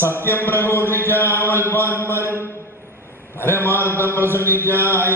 സത്യം പ്രഘോഷിച്ച മൽപ്പാന്മാരും പരമാർത്ഥം പ്രസംഗിച്ച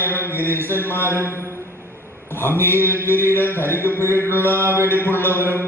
എവങ്കീലിസ്റ്റന്മാരും ഭംഗിയിൽ കിരീടം ധരിക്കപ്പെട്ടിട്ടുള്ള വെടിപ്പുള്ളവരും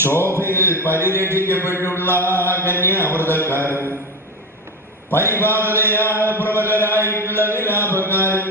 ശോഭയിൽ പരിരക്ഷിക്കപ്പെട്ടുള്ള കന്യാവ്രതക്കാരും പരിഭാഗതയാൽ പ്രബലരായിട്ടുള്ള വിലാപക്കാരും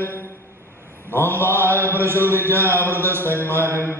നോമ്പാൽ പ്രശോഭിച്ച വൃതസ്ഥന്മാരും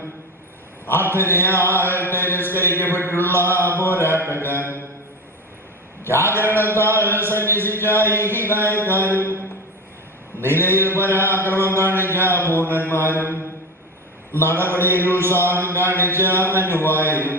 പ്രാർത്ഥനയാൽ തിരസ്കരിക്കപ്പെട്ടുള്ള പോരാട്ടക്കാരും ജാഗരണത്താൽ സന്യസിച്ച ഈഹിതായക്കാരും നിലയിൽ പരാക്രമം കാണിച്ച പൂർണ്ണന്മാരും നടപടിയിൽ ഉത്സാഹം കാണിച്ച അനുവായും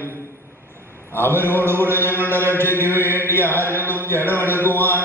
അവരോടുകൂടെ ഞങ്ങളുടെ രക്ഷയ്ക്ക് വേണ്ടി ആരിൽ നിന്നും ജഡമെടുക്കുവാൻ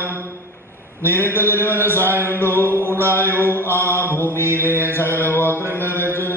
നിനക്ക് തിരുമനസ്സായുണ്ടോ ഉണ്ടായോ ആ ഭൂമിയിലെ സകല ഗോത്രങ്ങൾ വെച്ച്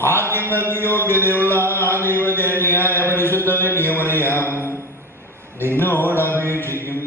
ഭാഗ്യങ്ങൾക്ക് യോഗ്യതയുള്ള ആ ദൈവജനിയായ പരിശുദ്ധ കന്യമറിയാം നിന്നോട് അപേക്ഷിക്കും.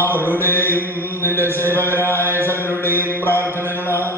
അവളുടെയും നിന്റെ സേവകരായ സകലുടെയും പ്രാർത്ഥനകളാൽ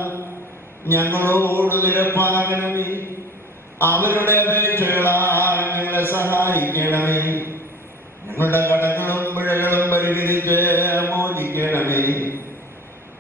ഞങ്ങളോട് നിരപ്പാകണമേ. അവരുടെ അപേക്ഷകളാൽ ഞങ്ങളെ സഹായിക്കണമേ. ഞങ്ങളുടെ കടങ്ങളും പിഴകളും പരിഹരിച്ച് മോചിക്കണമേ.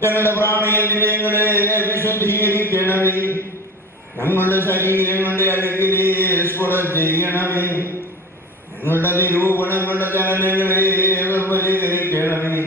ഞങ്ങളുടെ പ്രാണേന്ദ്രിയങ്ങളെ വിശുദ്ധീകരിക്കണമേ. ഞങ്ങളുടെ ശരീരങ്ങളുടെ അടുക്കിലെ സ്ഫുടം ചെയ്യണമേ. ഞങ്ങളുടെ നിരൂപണങ്ങളുടെ ചലനങ്ങളെ നിർമ്മലീകരിക്കണമേ.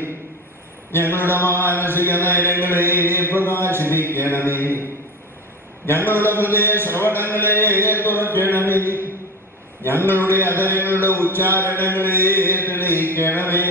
ഞങ്ങളുടെ മാനസിക നയനങ്ങളെ പ്രകാശിപ്പിക്കണമേ. ഞങ്ങളുടെ ഹൃദയ ശ്രവണങ്ങളെ തുറക്കണമേ. ഞങ്ങളുടെ അധരങ്ങളുടെ ഉച്ചാരണങ്ങളെ തെളിയിക്കണമേ.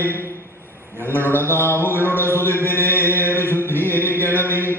ഞങ്ങളുടെ നാവുകളുടെ സ്തുതിപ്പിനെ വിശുദ്ധീകരിക്കണമേ.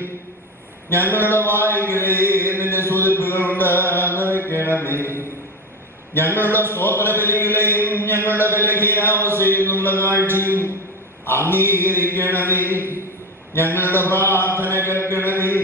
ഞങ്ങളുടെ വായികളെ നിന്റെ സ്തുതിപ്പുകൾ കൊണ്ട് നിറയ്ക്കണമേ. ഞങ്ങളുടെ സ്തോത്രബലികളെയും ഞങ്ങളുടെ ബലഹീനാവസ്ഥയിൽ നിന്നുള്ള കാഴ്ചയും അംഗീകരിക്കണമേ. ഞങ്ങളുടെ പ്രാർത്ഥന കേൾക്കണമേ.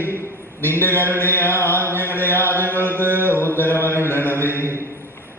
നിന്റെ കരുണയാൽ ഞങ്ങളുടെ യാചകൾക്ക് ഉത്തരവരുളണമേ.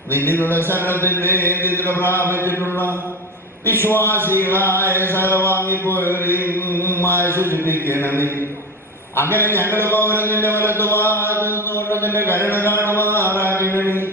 നിന്നിലുള്ള സകലത്തിന്റെ നിദ്ര പ്രാപിച്ചിട്ടുള്ള വിശ്വാസികളായ സകലവാങ്ങിപ്പോയവരെയും ആശ്വസിപ്പിക്കണമേ. അങ്ങനെ ഞങ്ങൾ പൗരൻ നിന്റെ വലത്തുഭാഗത്ത് നിന്നുകൊണ്ട് നിന്റെ കരുണ കാണുമാറാക്കണമേ.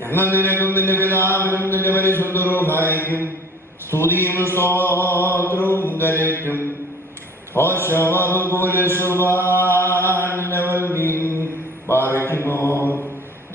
ഞങ്ങൾ നിനക്കും നിന്റെ പിതാവിനും നിന്റെ പരിശുദ്ധ റൂഹായിക്കും സ്തുതിയും സ്തോത്രവും കരറ്റും.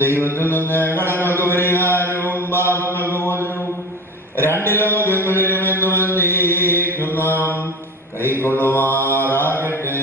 ദൈവത്തിൽ നിന്ന് കടങ്ങൾക്ക് പരിഹാരവും പാപങ്ങൾക്ക് മോചനവും രണ്ട് ലോകങ്ങളിലും എന്നും എന്നേക്കും നാം കൈക്കൊള്ളുമാറാകട്ടെ.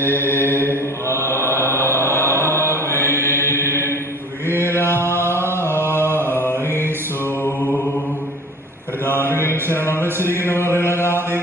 ശരണം വെച്ചിരിക്കുന്നവരുടെ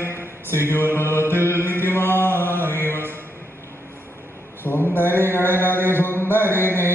സിജോത്ഭവത്തിൽ നിത്യമായി സുന്ദരികളെ സുന്ദരിനേ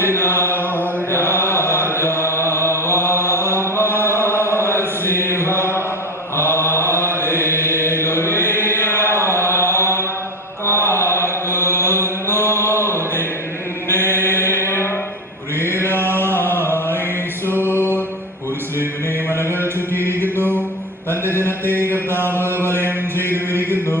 തന്റെ ജനത്തെ കർത്താവ് വലയം ചെയ്തിരിക്കുന്നു.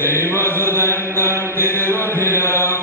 ദൈവസുതൻ തിരുവധിരം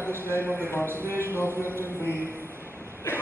at this time of the consecration of your temple.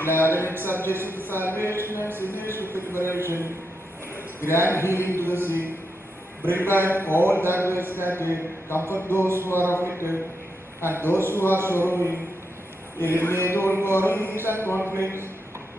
Glad in its subjects to salvation and sinners with liberation. Grant healing to the sick. Bring back all that were scattered. Comfort those who are afflicted and those who are sorrowing. Eliminate all quarrelings and conflicts.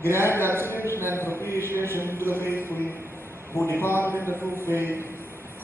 Grant acceleration and propitiation to the faithful who depart in the true faith.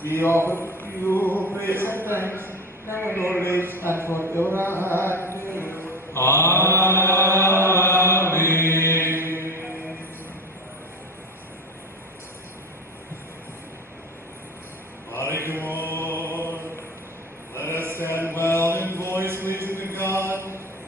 We offer you praise and thanks, now and always, and forever and ever. Amen. Lord, let us stand well and voice pleasing to God,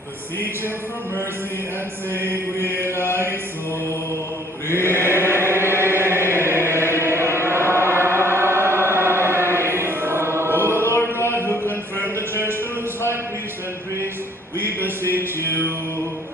beseech Him for mercy and say, Kyrie eleison. O Lord God, who confirmed the church through His high priest and priest, we beseech you.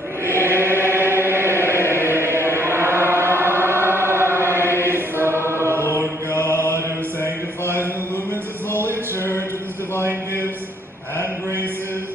Lord God, who sanctifies and illumines His holy church with His divine gifts and graces,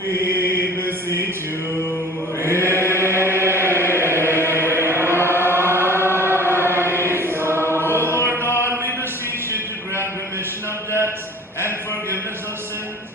we beseech you. O Lord God, we beseech you to grant remission of debts and forgiveness of sins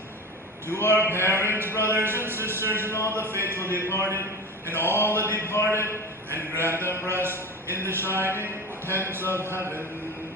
to our parents, brothers, and sisters, and all the faithful departed, and all the departed, and grant them rest in the shining tents of heaven.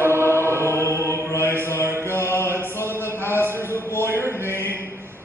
O Christ our God, so that the pastors will call your name,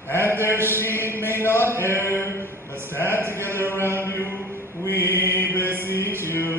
and their sheep may not err, but stand together around you, we beseech you.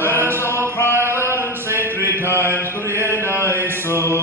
Let us all cry aloud and say 3 times, Kyrie eleison.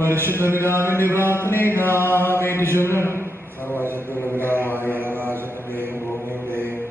പരിശുദ്ധ പിതാവിന്റെ പ്രാർത്ഥനയെ നാം ഏറ്റുചൊല്ലണം. സർവശക്തിയുള്ള പിതാവായ ആകാശത്തിന്റെയും ഭൂമിയുടെയും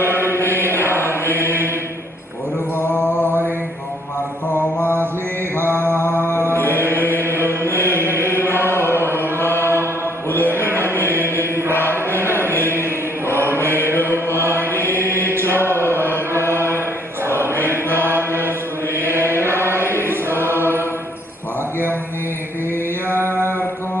ഭാഗ്യം നീതിയാർക്കും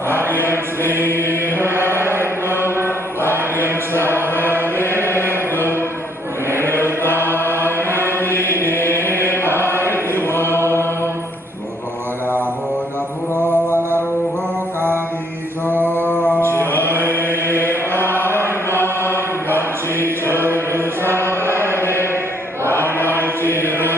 ഭാഗ്യം സ്നേഹർക്കും ഭാഗ്യം സഹനേർക്കും പുനരുത്ഥാനത്തിനെ വാഴ്ത്തുമോ.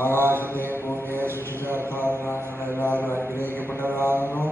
ആകാശത്തെയും ഭൂമിയെ സൃഷ്ടിച്ച കർത്താവിനാൽ ഞങ്ങൾ എല്ലാവരും അനുഗ്രഹിക്കപ്പെട്ടവരാകുന്നു.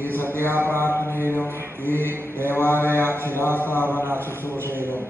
ഈ സന്ധ്യാപ്രാർത്ഥനയിലും ഈ ദേവാലയ ശിലാസ്ഥാപന ശുശ്രൂഷയിലും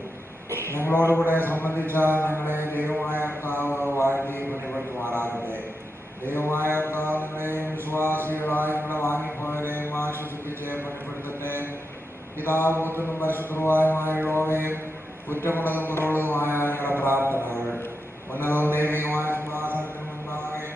ഞങ്ങളോടുകൂടെ സംബന്ധിച്ച ഞങ്ങളെ ദൈവമായ കർത്താവ് വാഴ്ത്തി പ്രതിപറ്റുമാറാകട്ടെ. ദൈവമായ കർത്താവ് നിങ്ങളെയും വിശ്വാസികളായ ഞങ്ങളെ വാങ്ങിപ്പോയവരെയും ആശ്വസിപ്പിച്ച് പ്രതിപ്പെടുത്തട്ടെ. പിതാവും പുത്രനും പരിശുദ്ധവുമായുള്ളവരെയും കുറ്റമുള്ളതും കുറവുള്ളതുമായ ഞങ്ങളുടെ പ്രാർത്ഥനകൾ ഉന്നതവും ദൈവികമായ സിംഹാസനത്തിന് മുൻപാകെ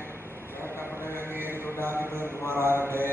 കേൾക്കപ്പെട്ട തീർക്കുമാറാകട്ടെ.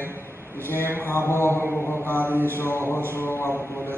വിഷയം ആബോഹോകാദീശോ ഹോശോ അബ്ദുൽ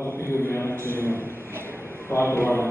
അർപ്പിക്കുകയാണ് ചെയ്യുന്നത്. പാട്ടുപാടാം.